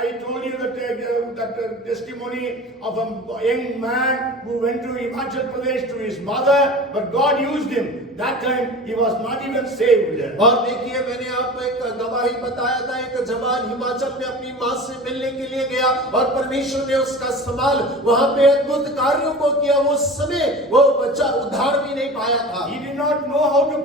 I told you that testimony of a young man who went to Himachal Pradesh to his mother, but God used him. That time he was not even saved. और देखिए मैंने आपको एक गवाही बताया था, एक जवान हिमाचल में अपनी माँ से मिलने के लिए गया और परमेश्वर ने उसका इस्तेमाल वहां पे अद्भुत कार्यों को किया. वो समय वो बच्चा उद्धार भी नहीं पाया था. He did not know how to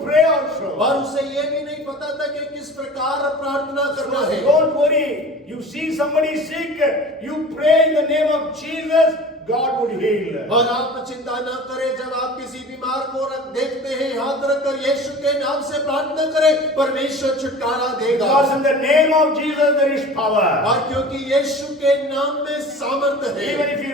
pray also. और उसे ये भी नहीं पता था कि किस प्रकार प्रार्थना करना है. Don't worry. You see somebody sick, you pray in the name of Jesus, God would heal. और आप चिंता न करें, जब आप किसी बीमार को देखते हैं हाथ रखकर यीशु के नाम से प्रार्थना करें, परमेश्वर छुटकारा देगा. Because in the name of Jesus there is power. और क्योंकि यीशु के नाम में सामर्थ है. Even if you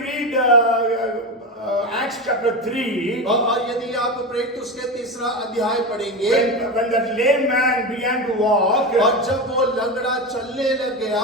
read Acts chapter 3, और यदि आप प्रेरित उसके 3रा अध्याय पढ़ेंगे, when that lame man began to walk, और जब वो लंगड़ा चलने लग गया,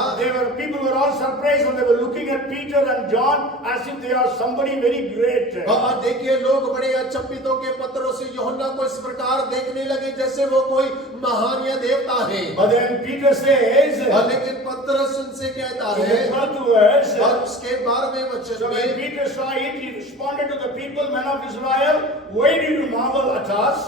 people were all surprised and they were looking at Peter and John as if they are somebody very great. और देखिए लोग बड़े अचंभित होकर पतरस और यूहन्ना को इस प्रकार देखने लगे जैसे वो कोई महान या देवता है. But then Peter says, लेकिन पतरस उनसे कहता in है, the 12th verse, और उसके 12वें वचन so when में, Peter saw it, he responded to the people, men of Israel, why do you marvel at us?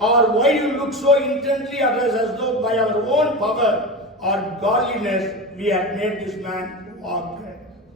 Or why do you look so intently at us as though by our own power or godliness we had made this man walk?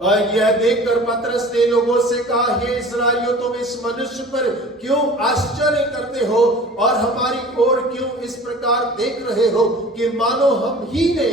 और यह देखकर पतरस ने लोगों से कहा, हे इस्राएलियों, तुम इस मनुष्य पर क्यों आश्चर्य करते हो और हमारी ओर क्यों इस प्रकार देख रहे हो कि मानो हम ही ने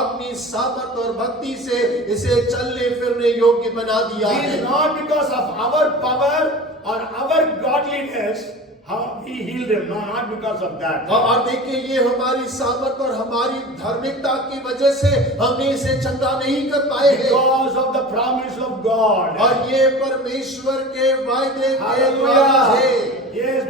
अपनी सामर्थ और भक्ति से इसे चलने फिरने योग्य बना दिया It है. is not because of our power or our godliness how he healed him, no, not because of that. और देखिए ये हमारी सामर्थ और हमारी धार्मिकता की वजह से हमने इसे चंगा नहीं कर पाए हैं. Because of the promise of God. और ये परमेश्वर के वायदे के द्वारा Hallelujah. है. Yes,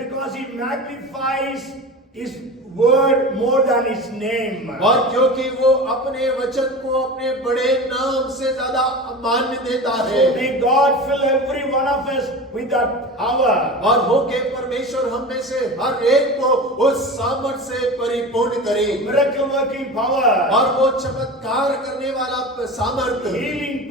because he magnifies his word more than his name. और क्योंकि वो अपने वचन को अपने बड़े नाम से ज्यादा मान्य देता है. So may God fill every one of us with that power. और हो के परमेश्वर हम में से हर एक को उस सामर्थ से परिपूर्ण करे. Miracle working power. और वो चमत्कार करने वाला सामर्थ, Healing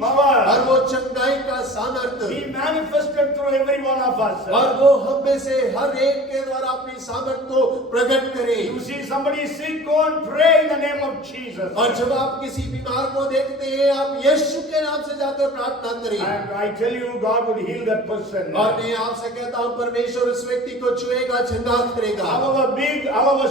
power. और वो चंगाई का सामर्थ, He manifested through every one of us. और वो हम में से हर एक के द्वारा अपनी सामर्थ को प्रकट करे. You see somebody sick, go and pray in the name of Jesus. और जब आप किसी बीमार को देखते हैं, आप यीशु के नाम से जाकर प्रार्थना करें. And I tell you, God would heal that person. और मैं आपसे कहता हूँ परमेश्वर उस व्यक्ति को छुएगा, चंगा करेगा. However big, however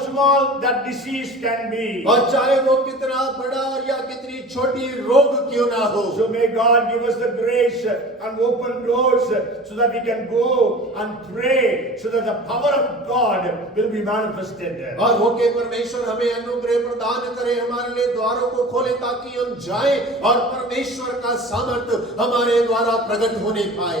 small that disease can be. और चाहे वो कितना बड़ा या कितनी छोटी रोग क्यों ना हो. So may God give us the grace and open doors so that we can go and pray so that the power of God will be manifested manifested. और हो के परमेश्वर हमें अनुग्रह प्रदान करे, हमारे लिए द्वारों को खोले ताकि हम जाएं और परमेश्वर का सामर्थ्य हमारे द्वारा प्रकट होने पाए।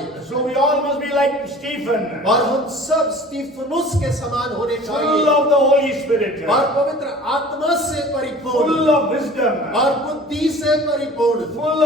So we all must be like Stephen, और हम सब स्टीफनुस के समान होने full चाहिए of the Holy Spirit, और पवित्र आत्मा से परिपूर्ण full of wisdom, और बुद्धि से परिपूर्ण full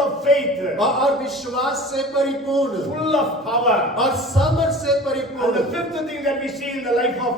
of faith, और विश्वास से परिपूर्ण full of power. और सामर्थ से And the परिपूर्ण। fifth thing that we see in the life of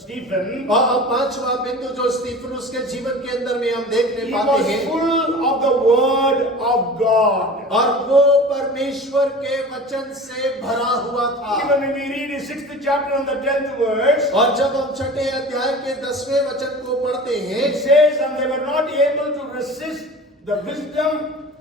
Stephen, और पांचवा बिंदु जो स्टीफनुस के जीवन के अंदर में हम देखने he पाते was हैं, full of the word of God. और वो परमेश्वर के वचन से भरा हुआ था। Even when we read the 6th chapter and the 10th verse, और जब हम छठे अध्याय के 10वें वचन को पढ़ते हैं, it says, and they were not able to resist the wisdom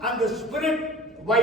and the spirit by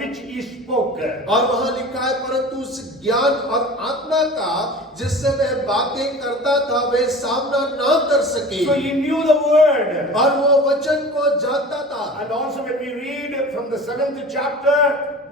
which he spoke. और वहां लिखा है, परंतु उस ज्ञान और आत्मा का जिससे वह बातें करता था वे सामना न कर सके। So he knew the word. और वो वचन को जानता था। And also when we read from the 7th chapter,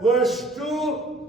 verse 2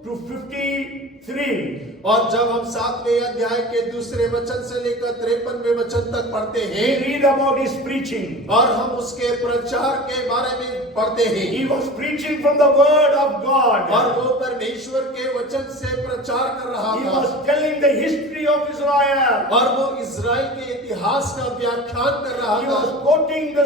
to 53, और जब हम 7वें अध्याय के दूसरे वचन से लेकर 53वें वचन तक पढ़ते we हैं read about his preaching. और हम उसके प्रचार के बारे में पढ़ते हैं, He was preaching from the word of God. और वो परमेश्वर के वचन से प्रचार कर रहा He था, was telling the history of Israel. और वो इज़राइल के इतिहास का व्याख्यान कर रहा He था, was quoting the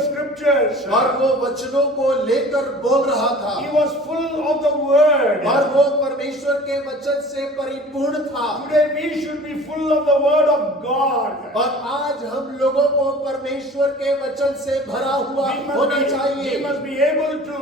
scriptures. और वो वचनों को लेकर बोल रहा था, He was full of the word. और वो परमेश्वर के वचन से परिपूर्ण था। Today we should be full of the word of God. और आज हम लोगों को परमेश्वर के वचन से भरा हुआ होना We चाहिए, must be able to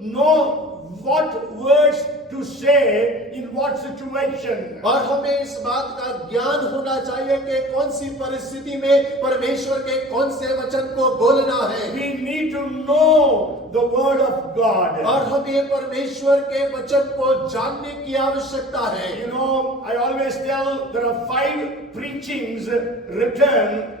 know what words to say in what situation. और हमें इस बात का ज्ञान होना चाहिए कि कौन सी परिस्थिति में परमेश्वर के कौन से वचन को बोलना है, We need to know the word of God. और हमें परमेश्वर के वचन को जानने की आवश्यकता है। You know, I always tell there are 5 preachings written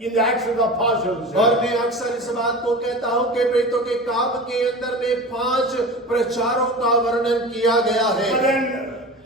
in the Acts of the Apostles. और मैं अक्सर इस बात को कहता हूं कि प्रेरितों के काम के अंदर में 5 प्रचारों का वर्णन किया गया है। But then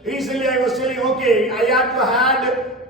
recently I was telling, okay, I have to add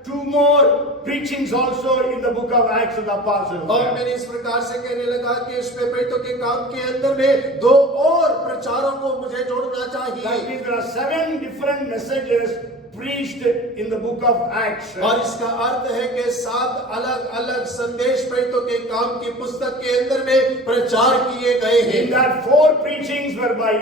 2 more preachings also in the book of Acts of the Apostles. और मैंने इस प्रकार से कहने लगा कि इसमें प्रेरितों के काम के अंदर में 2 और प्रचारों को मुझे जोड़ना That चाहिए, means there are 7 different messages preached in the book of Acts. और इसका अर्थ है कि 7 अलग अलग संदेश प्रेरितों के काम की पुस्तक के अंदर में प्रचार किए गए हैं, In that 4 preachings were by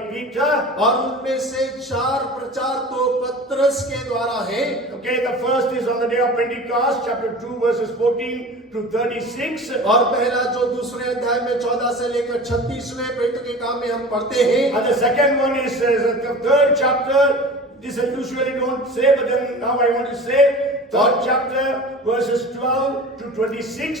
Peter. और उनमें से 4 प्रचार तो पतरस के द्वारा है। Okay, the first is on the day of Pentecost, chapter 2, verses 14 to 36. और पहला जो दूसरे अध्याय में 14 से लेकर 36वें प्रेरितों के काम में हम पढ़ते हैं, And the second one is the 3rd chapter. This I usually don't say, but then now I want to say. 3rd chapter, verses 12 to 26.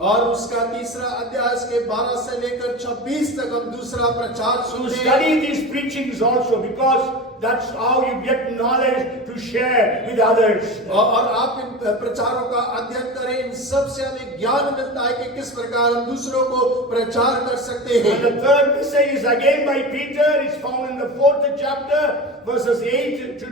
और उसका तीसरा अध्याय के 12 से लेकर 26 तक हम दूसरा प्रचार So सुनते हैं। study these preachings also, because that's how you get knowledge to share with others. और आप इन प्रचारों का अध्ययन करें, इन सब से हमें ज्ञान मिलता है कि किस प्रकार हम दूसरों को प्रचार कर सकते हैं। And the third message is again by Peter. It's found in the 4th chapter, verses 8 to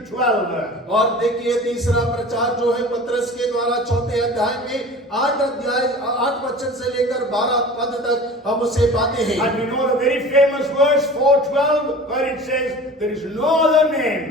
12. और देखिए तीसरा प्रचार जो है पतरस के द्वारा 4थे अध्याय में 8 वचन से लेकर 12 पद तक हम उसे पाते हैं। And we know the very famous verse 4:12, where it says, "There is no other name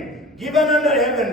given under heaven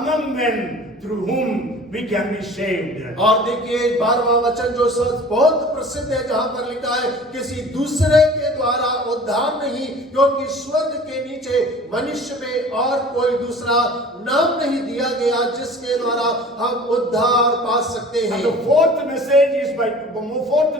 among men through whom we can be saved." और देखिए 12वां वचन जो बहुत प्रसिद्ध है, जहां पर लिखा है, किसी दूसरे के द्वारा उद्धार नहीं, क्योंकि स्वर्ग के नीचे मनुष्य में और कोई दूसरा नाम नहीं दिया गया जिसके द्वारा हम उद्धार पा सकते And हैं। the fourth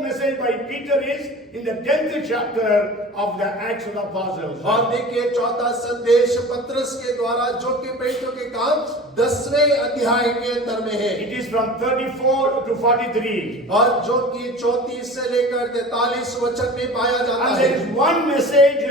message by Peter is in the 10th chapter of the Acts of the Apostles. और देखिए चौथा संदेश पतरस के द्वारा जो कि प्रेरितों के काम 10वें अध्याय के अंदर में है, It is from 34 to 43. और जो कि 34 से लेकर 43 वचन में पाया जाता And है। there is one message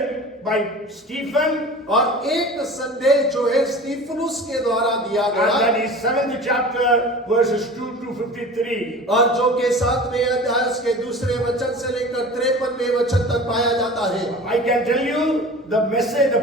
by Stephen, और एक संदेश जो है स्टीफनुस के द्वारा दिया and गया, that is 7th chapter, verses 2 to 53. और जो कि 7वें अध्याय के दूसरे वचन से लेकर 53वें वचन तक पाया जाता है। I can tell you the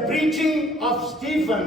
preaching of Stephen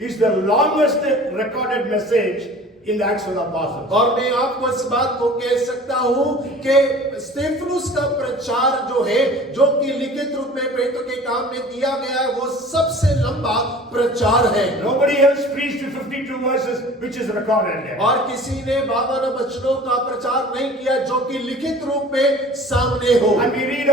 is the longest recorded message in the Acts of the Apostles. और मैं आपको इस बात को कह सकता हूं कि स्तेफनुस का प्रचार जो है, जो कि लिखित रूप में प्रेरितों के काम में दिया गया है, वो सबसे लंबा प्रचार है। Nobody else preached 52 verses which is recorded there. और किसी ने 52 वचनों का प्रचार नहीं किया जो कि लिखित रूप में सामने हो। And we read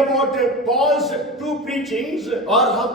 about Paul's 2 preachings. और हम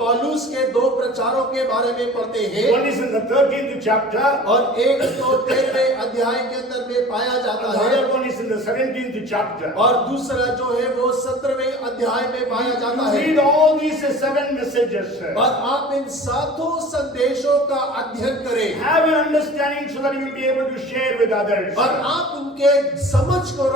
पौलुस के 2 प्रचारों के बारे में पढ़ते हैं। One is in the 13th chapter. और एक तो 13वें अध्याय के अंदर में पाया जाता The है, other one is in the 17th chapter. और दूसरा जो है वो 17वें अध्याय में पाया जाता You है। read all these 7 messages. और आप इन 7 संदेशों का अध्ययन करें Have an understanding so that you will be able to share with others. और आप उनके समझ को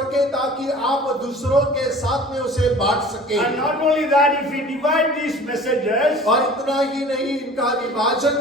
रखें ताकि आप दूसरों के साथ में उसे बांट सकें। And not only that, if we divide these messages, और इतना ही नहीं, इनका विभाजन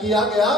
किया गया।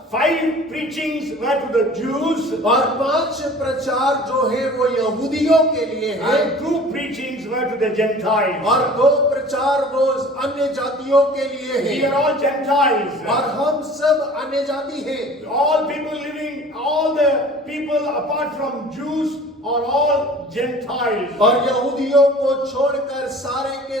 5 preachings were to the Jews, और 5 प्रचार जो है वो यहूदियों के लिए है, and 2 preachings were to the Gentiles. और 2 प्रचार वो अन्य जातियों के लिए We है। are all Gentiles. और हम सब अन्य जाति हैं। All people living, all the people apart from Jews are all Gentiles. और यहूदियों को छोड़कर सारे के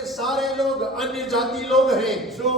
सारे लोग अन्य जाति लोग हैं। So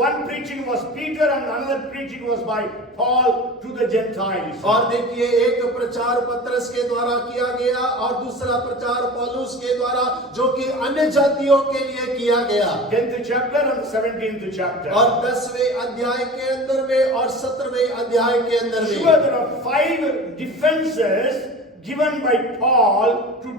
one preaching was Peter and another preaching was by Paul to the Gentiles. और देखिए, एक प्रचार पत्रस के द्वारा किया गया और दूसरा प्रचार पौलुस के द्वारा जो कि अन्य जातियों के लिए किया गया। 10th chapter and 17th chapter. और 10वें अध्याय के अंदर में और 17वें अध्याय के अंदर में Sure, there are 5 defenses given by Paul to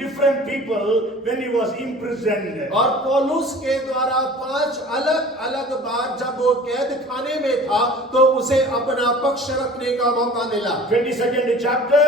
different people when he was imprisoned. और पौलुस के द्वारा 5 अलग अलग बार जब वो कैद खाने में था तो उसे अपना पक्ष रखने का मौका मिला। 22nd chapter,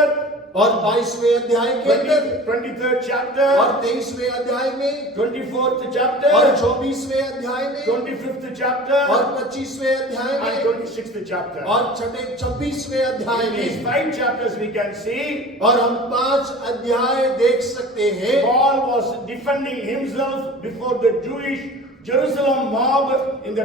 और 22वें अध्याय के अंदर 23rd chapter, और 23वें अध्याय में 24th और chapter, 24वें अध्याय में 25th chapter, और 25वें अध्याय and में 26th chapter. और 26वें अध्याय In these में 5 chapters we can see और हम 5 अध्याय देख सकते हैं। Paul was defending himself before the Jewish Jerusalem mob in the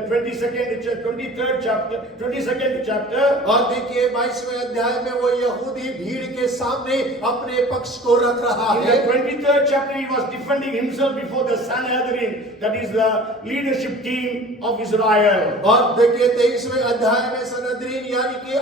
23rd chapter, 22nd chapter. और देखिए 22वें अध्याय में वो यहूदी भीड़ के सामने अपने पक्ष को रख रहा In है। the 23rd chapter, he was defending himself before the Sanhedrin, that is the leadership team of Israel. और देखिए 23वें अध्याय में सनहदरीन यानी कि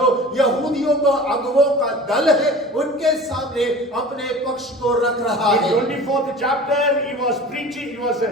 जो यहूदियों का अगुवों का दल है उनके सामने अपने पक्ष को रख रहा In है। 24th chapter, he was preaching, he was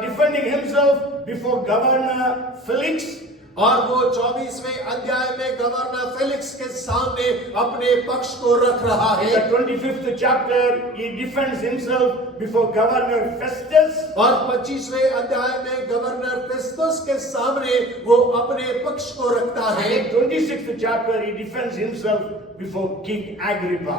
defending himself before Governor Felix. और वो 24वें अध्याय में गवर्नर फेलिक्स के सामने अपने पक्ष को रख रहा In है। the 25th chapter, he defends himself before Governor Festus. और 25वें अध्याय में गवर्नर फेस्तुस के सामने वो अपने पक्ष को रखता And है। in 26th chapter, he defends himself before King Agrippa.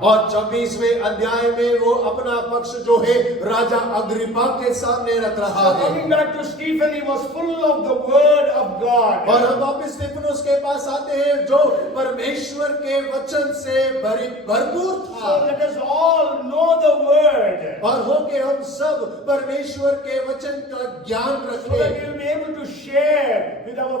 और 26वें अध्याय में वो अपना पक्ष जो है राजा अग्रिपा के सामने रख रहा So है। coming back to Stephen, he was full of the word of God. और हम वापस स्तिफनुस के पास आते हैं जो परमेश्वर के वचन से भरपूर था। So let us all know the word. और हो के हम सब परमेश्वर के वचन का ज्ञान So that रखें we will be able to share with our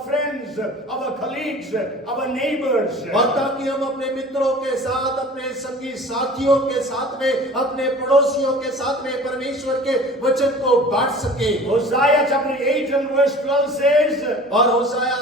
friends, our colleagues, our neighbors. और ताकि हम अपने मित्रों के साथ, अपने संगी साथियों के साथ में, अपने पड़ोसियों के साथ में परमेश्वर के वचन को बांट सके। Hosea chapter 8 and verse 12 says, और होशाया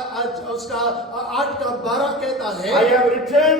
उसका 8:12 कहता है, I have written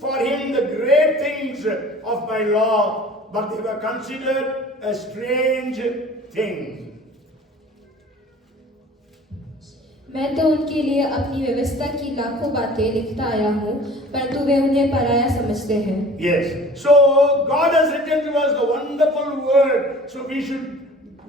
for him the great things of my law, but they were considered a strange thing. मैं तो उनके लिए अपनी व्यवस्था की लाखों बातें लिखता आया हूँ, परंतु वे उन्हें पराया समझते हैं। Yes. So God has written to us the wonderful word. So we should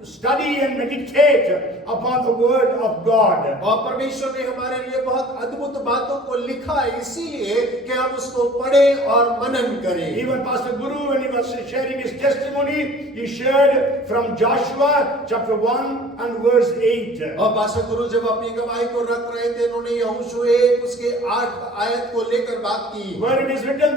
study and meditate upon the word of God. और परमेश्वर ने हमारे लिए बहुत अद्भुत बातों को लिखा है, इसीलिए कि हम उसको पढ़ें और मनन करें। Even Pastor Guru, when he was sharing his testimony, he shared from Joshua chapter 1 and verse 8. और पास्टर गुरु जब अपनी गवाही को रख रहे थे, उन्होंने यहोशू 1 उसके 8 आयत को लेकर बात की, Where it is written,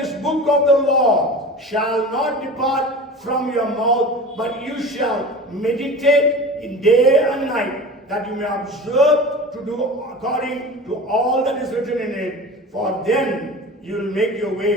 this book of the law shall not depart from your mouth, but you shall meditate in day and night, that you may observe to do according to all that is written in it. For then you will make your way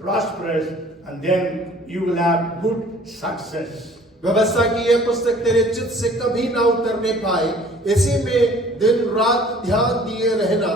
prosperous, and then you will have good success. व्यवस्था की यह पुस्तक तेरे चित्त से कभी ना उतरने पाए, इसी में दिन रात ध्यान दिए रहना,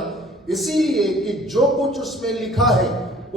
इसीलिए कि जो कुछ उसमें लिखा है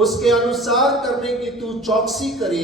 उसके अनुसार करने की तू चौकसी करे,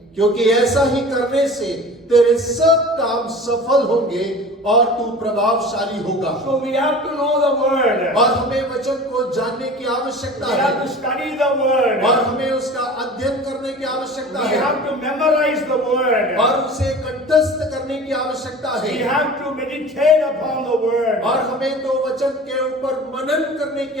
क्योंकि ऐसा ही करने से तेरे सब काम सफल होंगे और तू प्रभावशाली होगा। So we have to know the word. और हमें वचन को जानने की आवश्यकता We है, have to study the word. और हमें उसका अध्ययन करने की आवश्यकता We है, have to memorize the word. और उसे कंठस्थ करने की आवश्यकता We है, have to meditate upon the word. और हमें तो वचन के ऊपर मनन करने की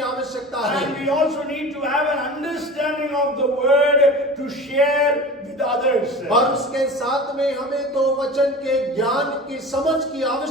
आवश्यकता है, And we also need to have an understanding of the word to share with others. और उसके साथ में हमें तो वचन के ज्ञान की समझ की आवश्यकता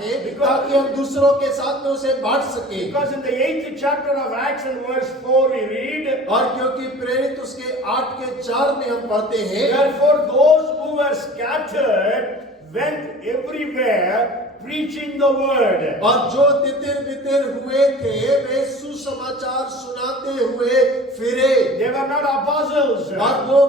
है ताकि हम दूसरों के साथ में उसे बांट सके। Because in the 8th chapter of Acts and verse 4 we read, और क्योंकि प्रेरित उसके 8 के 4 में हम पढ़ते हैं, therefore those who were scattered went everywhere preaching the word. और जो तितिर बितिर हुए थे वे सुसमाचार सुनाते हुए फिरे, They were not apostles. और वो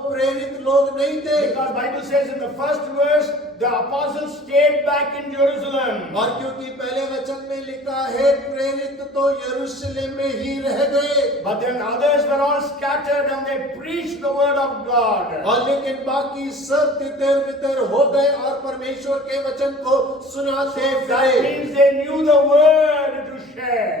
प्रेरित लोग नहीं थे, Because Bible says in the first verse, the apostles stayed back in Jerusalem. और क्योंकि पहले वचन में लिखा है प्रेरित तो यरूशलेम में ही रह गए, But then others were all scattered and they preached the word of God. और लेकिन बाकी सब तितर बितर हो गए और परमेश्वर के वचन को सुनाते That फिरे। means they knew the word to share.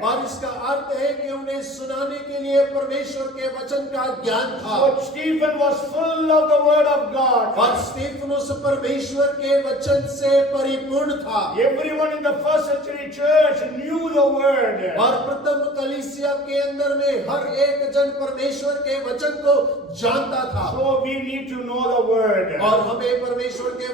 और इसका अर्थ है कि उन्हें सुनाने के लिए परमेश्वर के वचन का ज्ञान था, So Stephen was full of the word of God. और स्तिफनुस परमेश्वर के वचन से परिपूर्ण था, Everyone in the first century church knew the word. और प्रथम कलीसिया के अंदर में हर एक जन परमेश्वर के वचन को जानता था। So we need to know the word. और हमें परमेश्वर के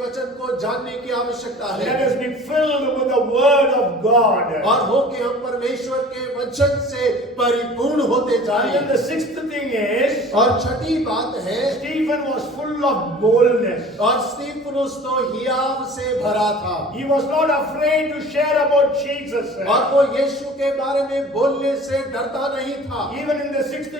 वचन को जानने की आवश्यकता Let है, us be filled with the word of God. और हो कि हम परमेश्वर के वचन से परिपूर्ण होते And then जाएं। the sixth thing is, और छठी बात है, Stephen was full of boldness. और स्तिफनुस तो हियाव से भरा था, He was not afraid to share about Jesus. और वो यीशु के बारे में बोलने से डरता नहीं था। Even in the 6th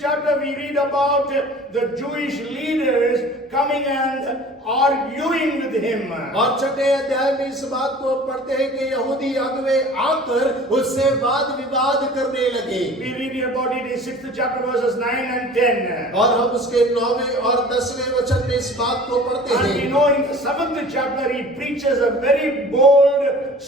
chapter, we read about the Jewish leaders coming and arguing with him. और छठे अध्याय में इस बात को पढ़ते हैं कि यहूदी अगुवे आकर उससे वाद विवाद करने लगे, We read about it in 6th chapter verses 9 and 10. और हम उसके 9वें और 10वें वचन में इस बात को पढ़ते And we हैं, know in the 7th chapter he preaches a very bold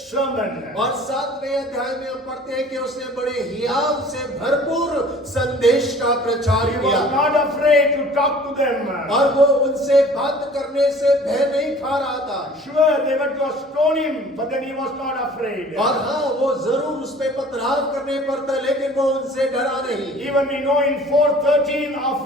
sermon. और 7वें अध्याय में हम पढ़ते हैं कि उसने बड़े हियाव से भरपूर संदेश का प्रचार He किया, was not afraid to talk to them. और वो उनसे बात करने से भय नहीं खा रहा था। Sure, they were to stone him, but then he was not afraid. और हाँ, वो जरूर उस पे पथराव करने पर था, लेकिन वो उनसे डरा नहीं। Even we know in 4:13 of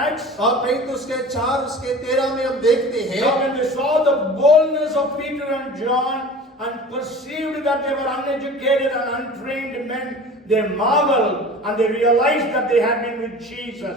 Acts, और प्रेरित उसके 4 उसके 13 में हम देखते हैं, now when they saw the boldness of Peter and John and perceived that they were uneducated and untrained men, they marveled and they realized that they had been with Jesus.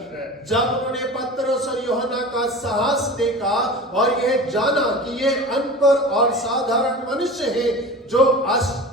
जब उन्होंने पतरस और यूहन्ना का साहस देखा और यह जाना कि ये अनपढ़ और साधारण मनुष्य हैं, जो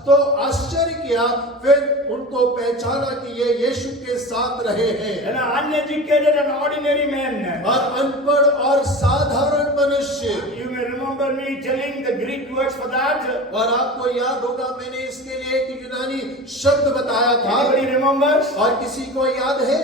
तो आश्चर्य किया, फिर उनको पहचाना कि ये यीशु के साथ रहे हैं। And uneducated and ordinary men. और अनपढ़ और साधारण मनुष्य, You may remember me telling the Greek words for that. और आपको याद होगा मैंने इसके लिए एक यूनानी शब्द बताया था, Anybody remembers? और किसी को याद है?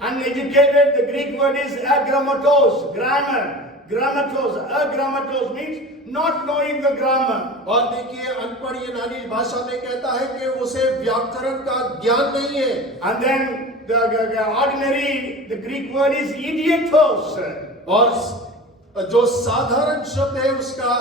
Uneducated, the Greek word is agrammatos, grammar. Agrammatos means not knowing the grammar. और देखिए अनपढ़ यूनानी भाषा में कहता है कि उसे व्याकरण का ज्ञान नहीं है। And then the ordinary, the Greek word is idiotos. और जो साधारण शब्द है उसका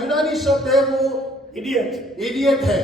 यूनानी शब्द है वो Idiot. इडियट है।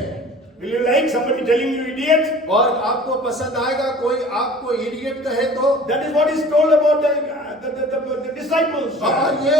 Will you like somebody telling you idiot? और आपको पसंद आएगा कोई आपको इडियट कहे तो? That is what is told about the disciples. और ये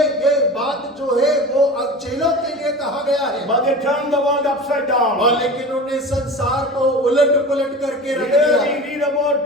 बात जो है वो चेलों के लिए कहा गया है। But they turned the world upside down. और लेकिन उन्होंने संसार को उलट पुलट करके रख Here दिया। we read about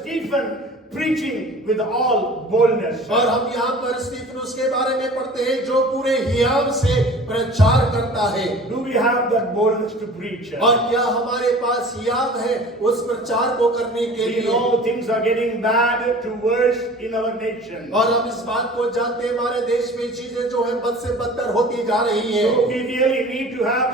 Stephen preaching with all boldness. और हम यहाँ पर स्तिफनुस के बारे में पढ़ते हैं जो पूरे हियाव से प्रचार करता है। Do we have that boldness to preach? और क्या हमारे पास हियाव है उस प्रचार को करने के We लिए? know things are getting bad to worse in our nation. और हम इस बात को जानते हैं हमारे देश में चीजें जो है बद से बदतर होती जा रही है। So we really need to have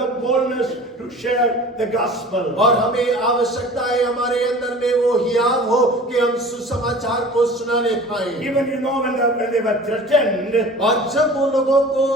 the boldness to share the gospel. और हमें आवश्यकता है हमारे अंदर में वो हियाव हो कि हम सुसमाचार को सुनाने पाए। Even you know when they were threatened, और जब वो लोगों को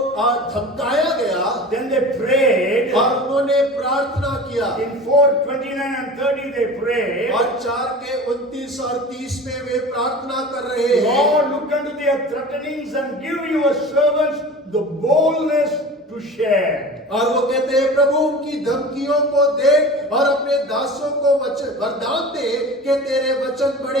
धमकाया गया, then they prayed. और उन्होंने प्रार्थना किया। In 4:29 and 30 they prayed. और 4:29 और 30 में वे प्रार्थना कर रहे हैं। Lord, look unto their threatenings and give your servants the boldness to share. और वो कहते हैं प्रभु उनकी धमकियों को देख और अपने दासों को वरदान दे कि तेरे वचन बड़े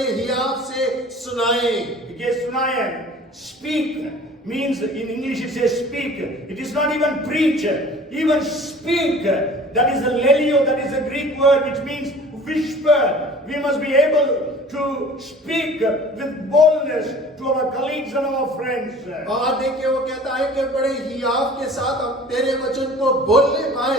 हियाव से सुनाए। Because sunayan, speak means in English it says speak. It is not even preach. Even speak. That is a lelio. That is a Greek word which means whisper. We must be able to speak with boldness to our colleagues and our friends. और देखिए वो कहता है कि बड़े हियाव के साथ हम तेरे वचन को बोलने पाए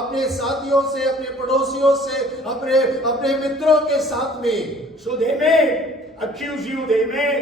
अपने साथियों से, अपने पड़ोसियों से, अपने मित्रों के साथ में। So they may accuse you, they may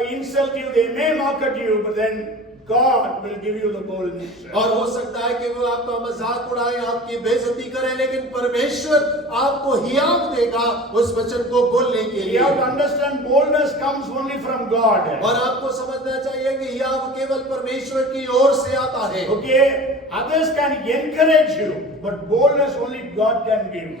insult you, they may mock at you, but then God will give you the boldness. और हो सकता है कि वो आपका मजाक उड़ाए, आपकी बेइज्जती करे, लेकिन परमेश्वर आपको हियाव देगा उस वचन को बोलने के You लिए। have to understand boldness comes only from God. और आपको समझना चाहिए कि हियाव केवल परमेश्वर की ओर से आता है। Okay, others can encourage you, but boldness only God can give.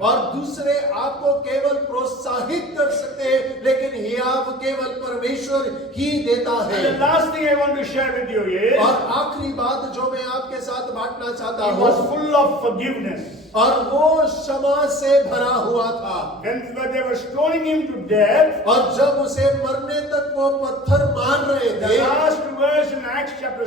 और दूसरे आपको केवल प्रोत्साहित कर सकते हैं, लेकिन हियाव केवल परमेश्वर ही देता And है। the last thing I want to share with you is, और आखिरी बात जो मैं आपके साथ बांटना चाहता he was हूँ, full of forgiveness. और वो क्षमा से भरा हुआ था। When they were stoning him to death, और जब उसे मरने तक वो पत्थर मार रहे the थे, last verse in Acts chapter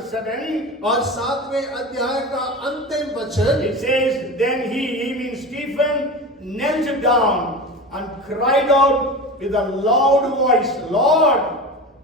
7, और 7वें अध्याय का अंतिम वचन, it says, then he means Stephen, knelt down and cried out with a loud voice, Lord,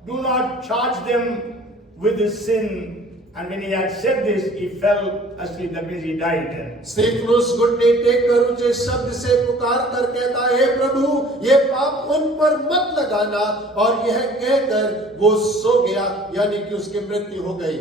do not charge them with this sin. And when he had said this, he fell asleep. That means he died. स्तिफनुस घुटने टेक कर ऊंचे शब्द से पुकार कर कहता है प्रभु ये पाप उन पर मत लगाना, और यह कहकर वो सो गया, यानी कि उसकी मृत्यु हो गई।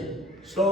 So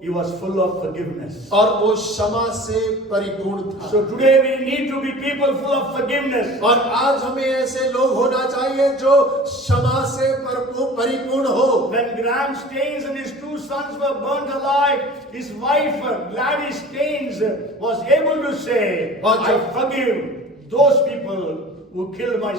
he was full of forgiveness. और वो क्षमा से परिपूर्ण था। So today we need to be people full of forgiveness. और आज हमें ऐसे लोग होना चाहिए जो क्षमा से परिपूर्ण हो। When Graham Staines and his two sons were burnt alive, his wife Gladys Staines was able to say, I forgive those people who killed my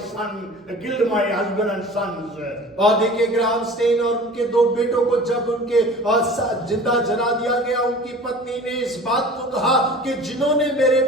husband and sons. और देखिए ग्राहम स्टेन और उनके दो बेटों को जब उनके जिंदा जला दिया गया, उनकी पत्नी ने इस बात को कहा कि जिन्होंने मेरे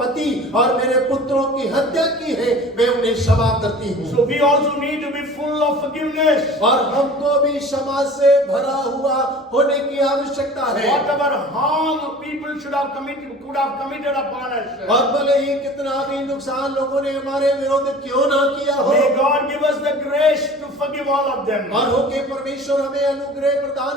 पति और मेरे पुत्रों की हत्या की है, मैं उन्हें क्षमा करती हूँ। So we also need to be full of forgiveness. और हमको भी क्षमा से भरा हुआ होने की आवश्यकता है। Whatever harm people could have committed upon us. और भले ही कितना भी नुकसान लोगों ने हमारे विरोध क्यों ना किया हो, May God give us the grace to forgive all of them. और हो के परमेश्वर हमें अनुग्रह प्रदान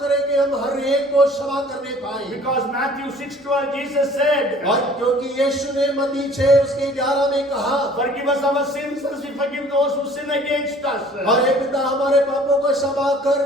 करे कि हम हर एक को क्षमा करने पाए। Because Matthew 6:12 Jesus said, और क्योंकि यीशु ने मत्ती 6:11 में कहा, forgive us our sins as we forgive those who sin against us. और हे पिता हमारे पापों को क्षमा कर,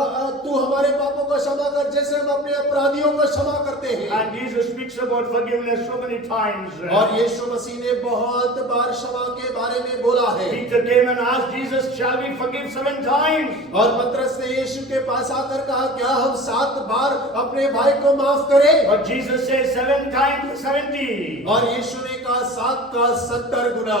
तू हमारे पापों को क्षमा कर जैसे हम अपने अपराधियों को क्षमा करते हैं। And Jesus speaks about forgiveness so many times. और यीशु मसीह ने बहुत बार क्षमा के बारे में बोला है। Peter came and asked Jesus, shall we forgive 7 times? और पतरस ने यीशु के पास आकर कहा, क्या हम 7 बार अपने भाई को माफ करें? But Jesus says 7 times 70. और यीशु ने कहा 7 का 70 गुना।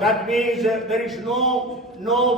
That means there is no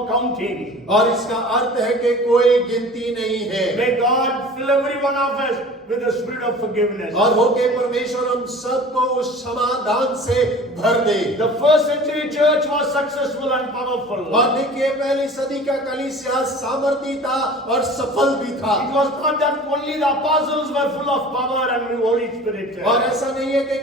counting. और इसका अर्थ है कि कोई गिनती नहीं है। May God fill every one of us with the spirit of forgiveness. और हो के परमेश्वर हम सबको उस क्षमादान से भर दे। The first century church was successful and powerful. और देखिए पहली सदी का कलीसिया सामर्थी था और सफल भी था। It was not that only the apostles were full of power and the Holy Spirit. और ऐसा नहीं है कि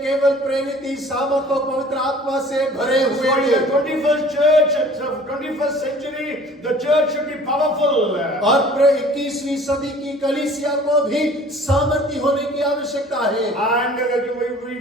केवल प्रेरित ही सामर्थ और पवित्र आत्मा से भरे हुए So in थे। the 21st 21st century, the church should be powerful. और 21वीं सदी की कलीसिया को भी सामर्थ्य होने की आवश्यकता है। And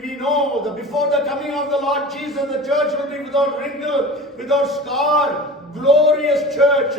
we know that before the coming of the Lord Jesus, the church will be without wrinkle, without scar, glorious church,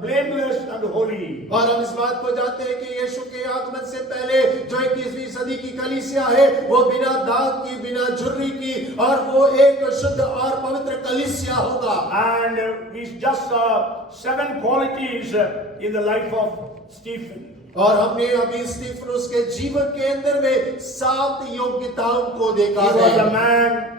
blameless and holy. और हम इस बात को जानते हैं कि यीशु के आगमन से पहले जो 21वीं सदी की कलीसिया है वो बिना दाग की, बिना झुर्री की और वो एक शुद्ध और पवित्र कलीसिया होगा। And we just saw 7 qualities in the life of Stephen. और हमने अभी स्टीफनुस के जीवन के अंदर में 7 योग्यताओं को देखा He was है। a man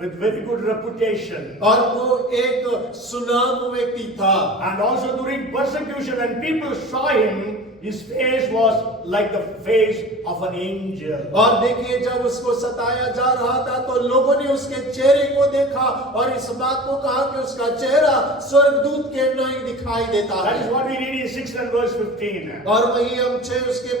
with very good reputation. और वो एक सुनाम व्यक्ति था। And also during persecution, when people saw him, his face was like the face of an angel. और देखिए जब उसको सताया जा रहा था तो लोगों ने उसके चेहरे को देखा और इस बात को कहा कि उसका चेहरा स्वर्गदूत के नहीं दिखाई देता That is है। what we read in 6 and verse 15. और वही हम 6 उसके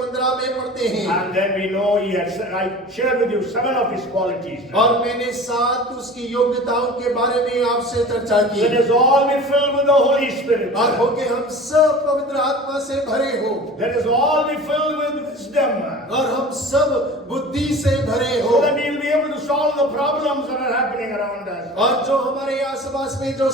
15 में पढ़ते हैं। And then we know he had, I shared with you 7 of his qualities. और मैंने 7 उसकी योग्यताओं के बारे में आपसे चर्चा की। Let us all be filled with the Holy Spirit. और हो के हम सब पवित्र आत्मा से भरे हो। Let us all be filled with wisdom. और हम सब बुद्धि से भरे हो। So that we will be able to solve the problems that are happening around us. और जो हमारे आसपास में जो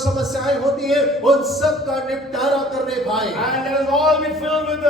समस्याएं होती है उन सब का निपटारा करने पाए। And let us all be filled with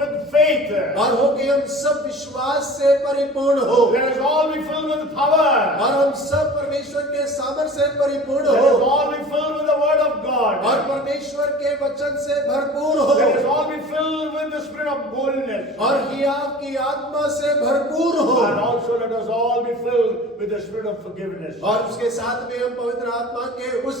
faith. और हो के हम सब विश्वास से परिपूर्ण हो। Let us all be filled with power. और हम सब परमेश्वर के सामर्थ्य से परिपूर्ण Let us हो। all be filled with the word of God. और परमेश्वर के वचन से भरपूर हो। Let us all be filled with the spirit of boldness. और हियाव की आत्मा से भरपूर हो। And also let us all be filled with the spirit of forgiveness. और उसके साथ में हम पवित्र आत्मा के उस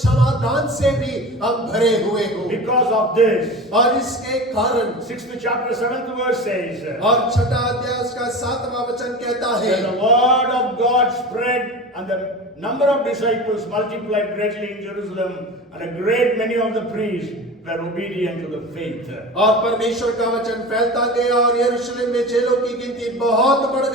क्षमादान से भी हम भरे हुए हो। Because of this, और इसके कारण 6th chapter 7th verse says, और 6वां अध्याय उसका 7वां वचन कहता है when the word of God spread and the number of disciples multiplied greatly in Jerusalem, and a great many of the priests were obedient to the faith. और परमेश्वर का वचन फैलता गया और यरूशलेम में चेलों की गिनती बहुत बढ़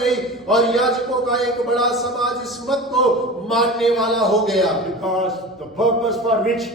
गई और याजकों का एक बड़ा समाज इस मत को मानने वाला हो गया। Because the purpose for which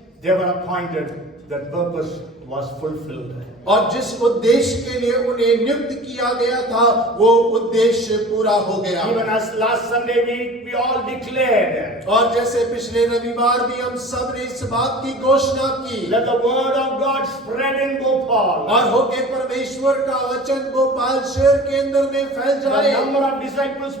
they were appointed, that purpose was fulfilled. और जिस उद्देश्य के लिए उन्हें नियुक्त किया गया था वो उद्देश्य पूरा हो गया। Even as last Sunday we all declared, और जैसे पिछले रविवार भी हम सब ने इस बात की घोषणा की, let the word of God spread in Bhopal. और हो के परमेश्वर का वचन भोपाल शहर के अंदर में फैल The जाए number of disciples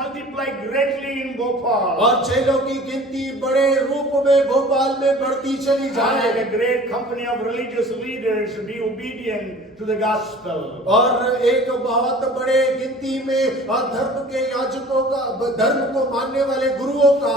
multiplied greatly in Bhopal. और चेलों की गिनती बड़े रूप में भोपाल में बढ़ती चली And जाए a great company of religious leaders be obedient to the gospel. और एक बहुत बड़े गिनती में धर्म के याजकों का, धर्म को मानने वाले गुरुओं का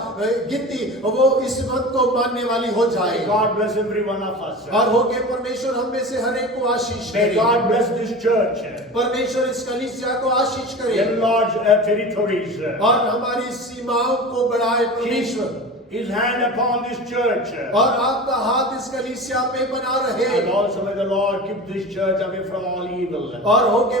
गिनती वो इस मत को मानने वाली हो जाए। God bless every one of us. और हो के परमेश्वर हम में से हर एक को आशीष May करे। God bless this church. परमेश्वर इस कलीसिया को आशीष करे Enlarge territories. और हमारी सीमाओं को बढ़ाए परमेश्वर। His hand upon this church. और आपका हाथ इस कलीसिया पे बना रहे। And also may the Lord keep this church away from all evil. और हो के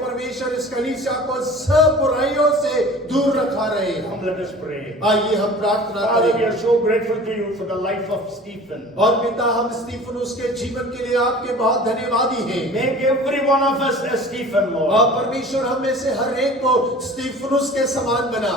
परमेश्वर इस कलीसिया को सब बुराइयों से दूर रखा रहे। Come, let us pray. आइए हम प्रार्थना Father, we करें। are so grateful to you for the life of Stephen. और पिता हम स्टीफनुस के जीवन के लिए आपके बहुत धन्यवादी हैं। Make every one of us a Stephen, और Lord. परमेश्वर हम में से हर एक को स्टीफनुस के समान बना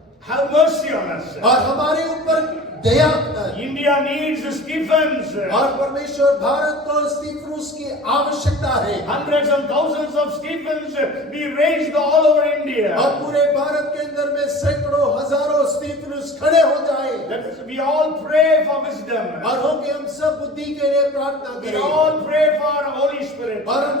Have mercy on us. और हमारे ऊपर दया कर। India needs Stephens. और परमेश्वर भारत को स्टीफनुस की आवश्यकता है। Hundreds and thousands of Stephens be raised all over India. और पूरे भारत के अंदर में सैकड़ों हजारों स्टीफनुस खड़े हो जाए। Let us we all pray for wisdom. और हो कि हम सब बुद्धि के लिए प्रार्थना We करें all pray for Holy Spirit. और हम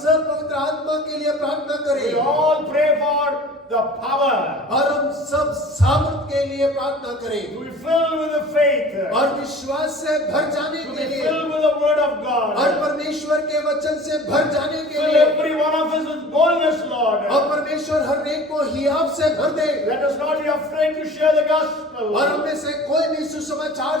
सब पवित्र आत्मा के लिए प्रार्थना We करें all pray for the power. और हम सब सामर्थ के लिए प्रार्थना करें To be filled with the faith. और विश्वास से भर जाने To के be लिए filled with the word of और God. परमेश्वर के वचन से भर जाने के Fill लिए every one of us with boldness, Lord. और परमेश्वर हर एक को हियाव से भर दे Let us not be afraid to share the gospel. और हमें से कोई भी सुसमाचार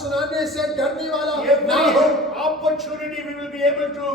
सुनाने से डरने वाला ना हो Every opportunity we will be able to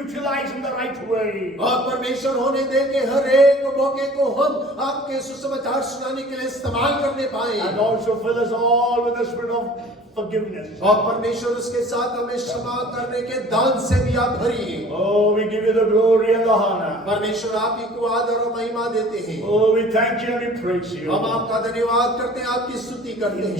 utilize in the right way. और परमेश्वर होने दे के हर एक मौके को हम आपके सुसमाचार सुनाने के लिए इस्तेमाल करने पाए And also fill us all with the spirit of forgiveness. और परमेश्वर उसके साथ हमें क्षमा करने के दान से भी आप भरिए। Oh, we give you the glory and the honor. परमेश्वर आप ही को आदर और महिमा देते हैं। Oh, we thank you and we praise you. हम आपका धन्यवाद करते हैं, आपकी स्तुति करते In हैं।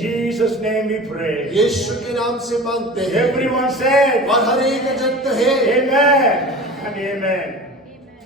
Jesus' name we pray. यीशु के नाम से मांगते हैं। Everyone said, और हर एक जन कहे Amen and amen.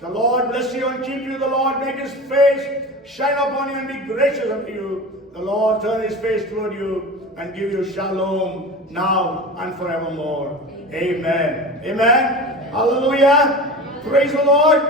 The Lord bless you and keep you. The Lord make his face shine upon you and be gracious unto you. The Lord turn his face toward you and give you shalom now and forevermore. Amen. Amen. Hallelujah. Praise the Lord.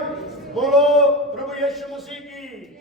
Bolo Prabhu Yeshu Masih ki.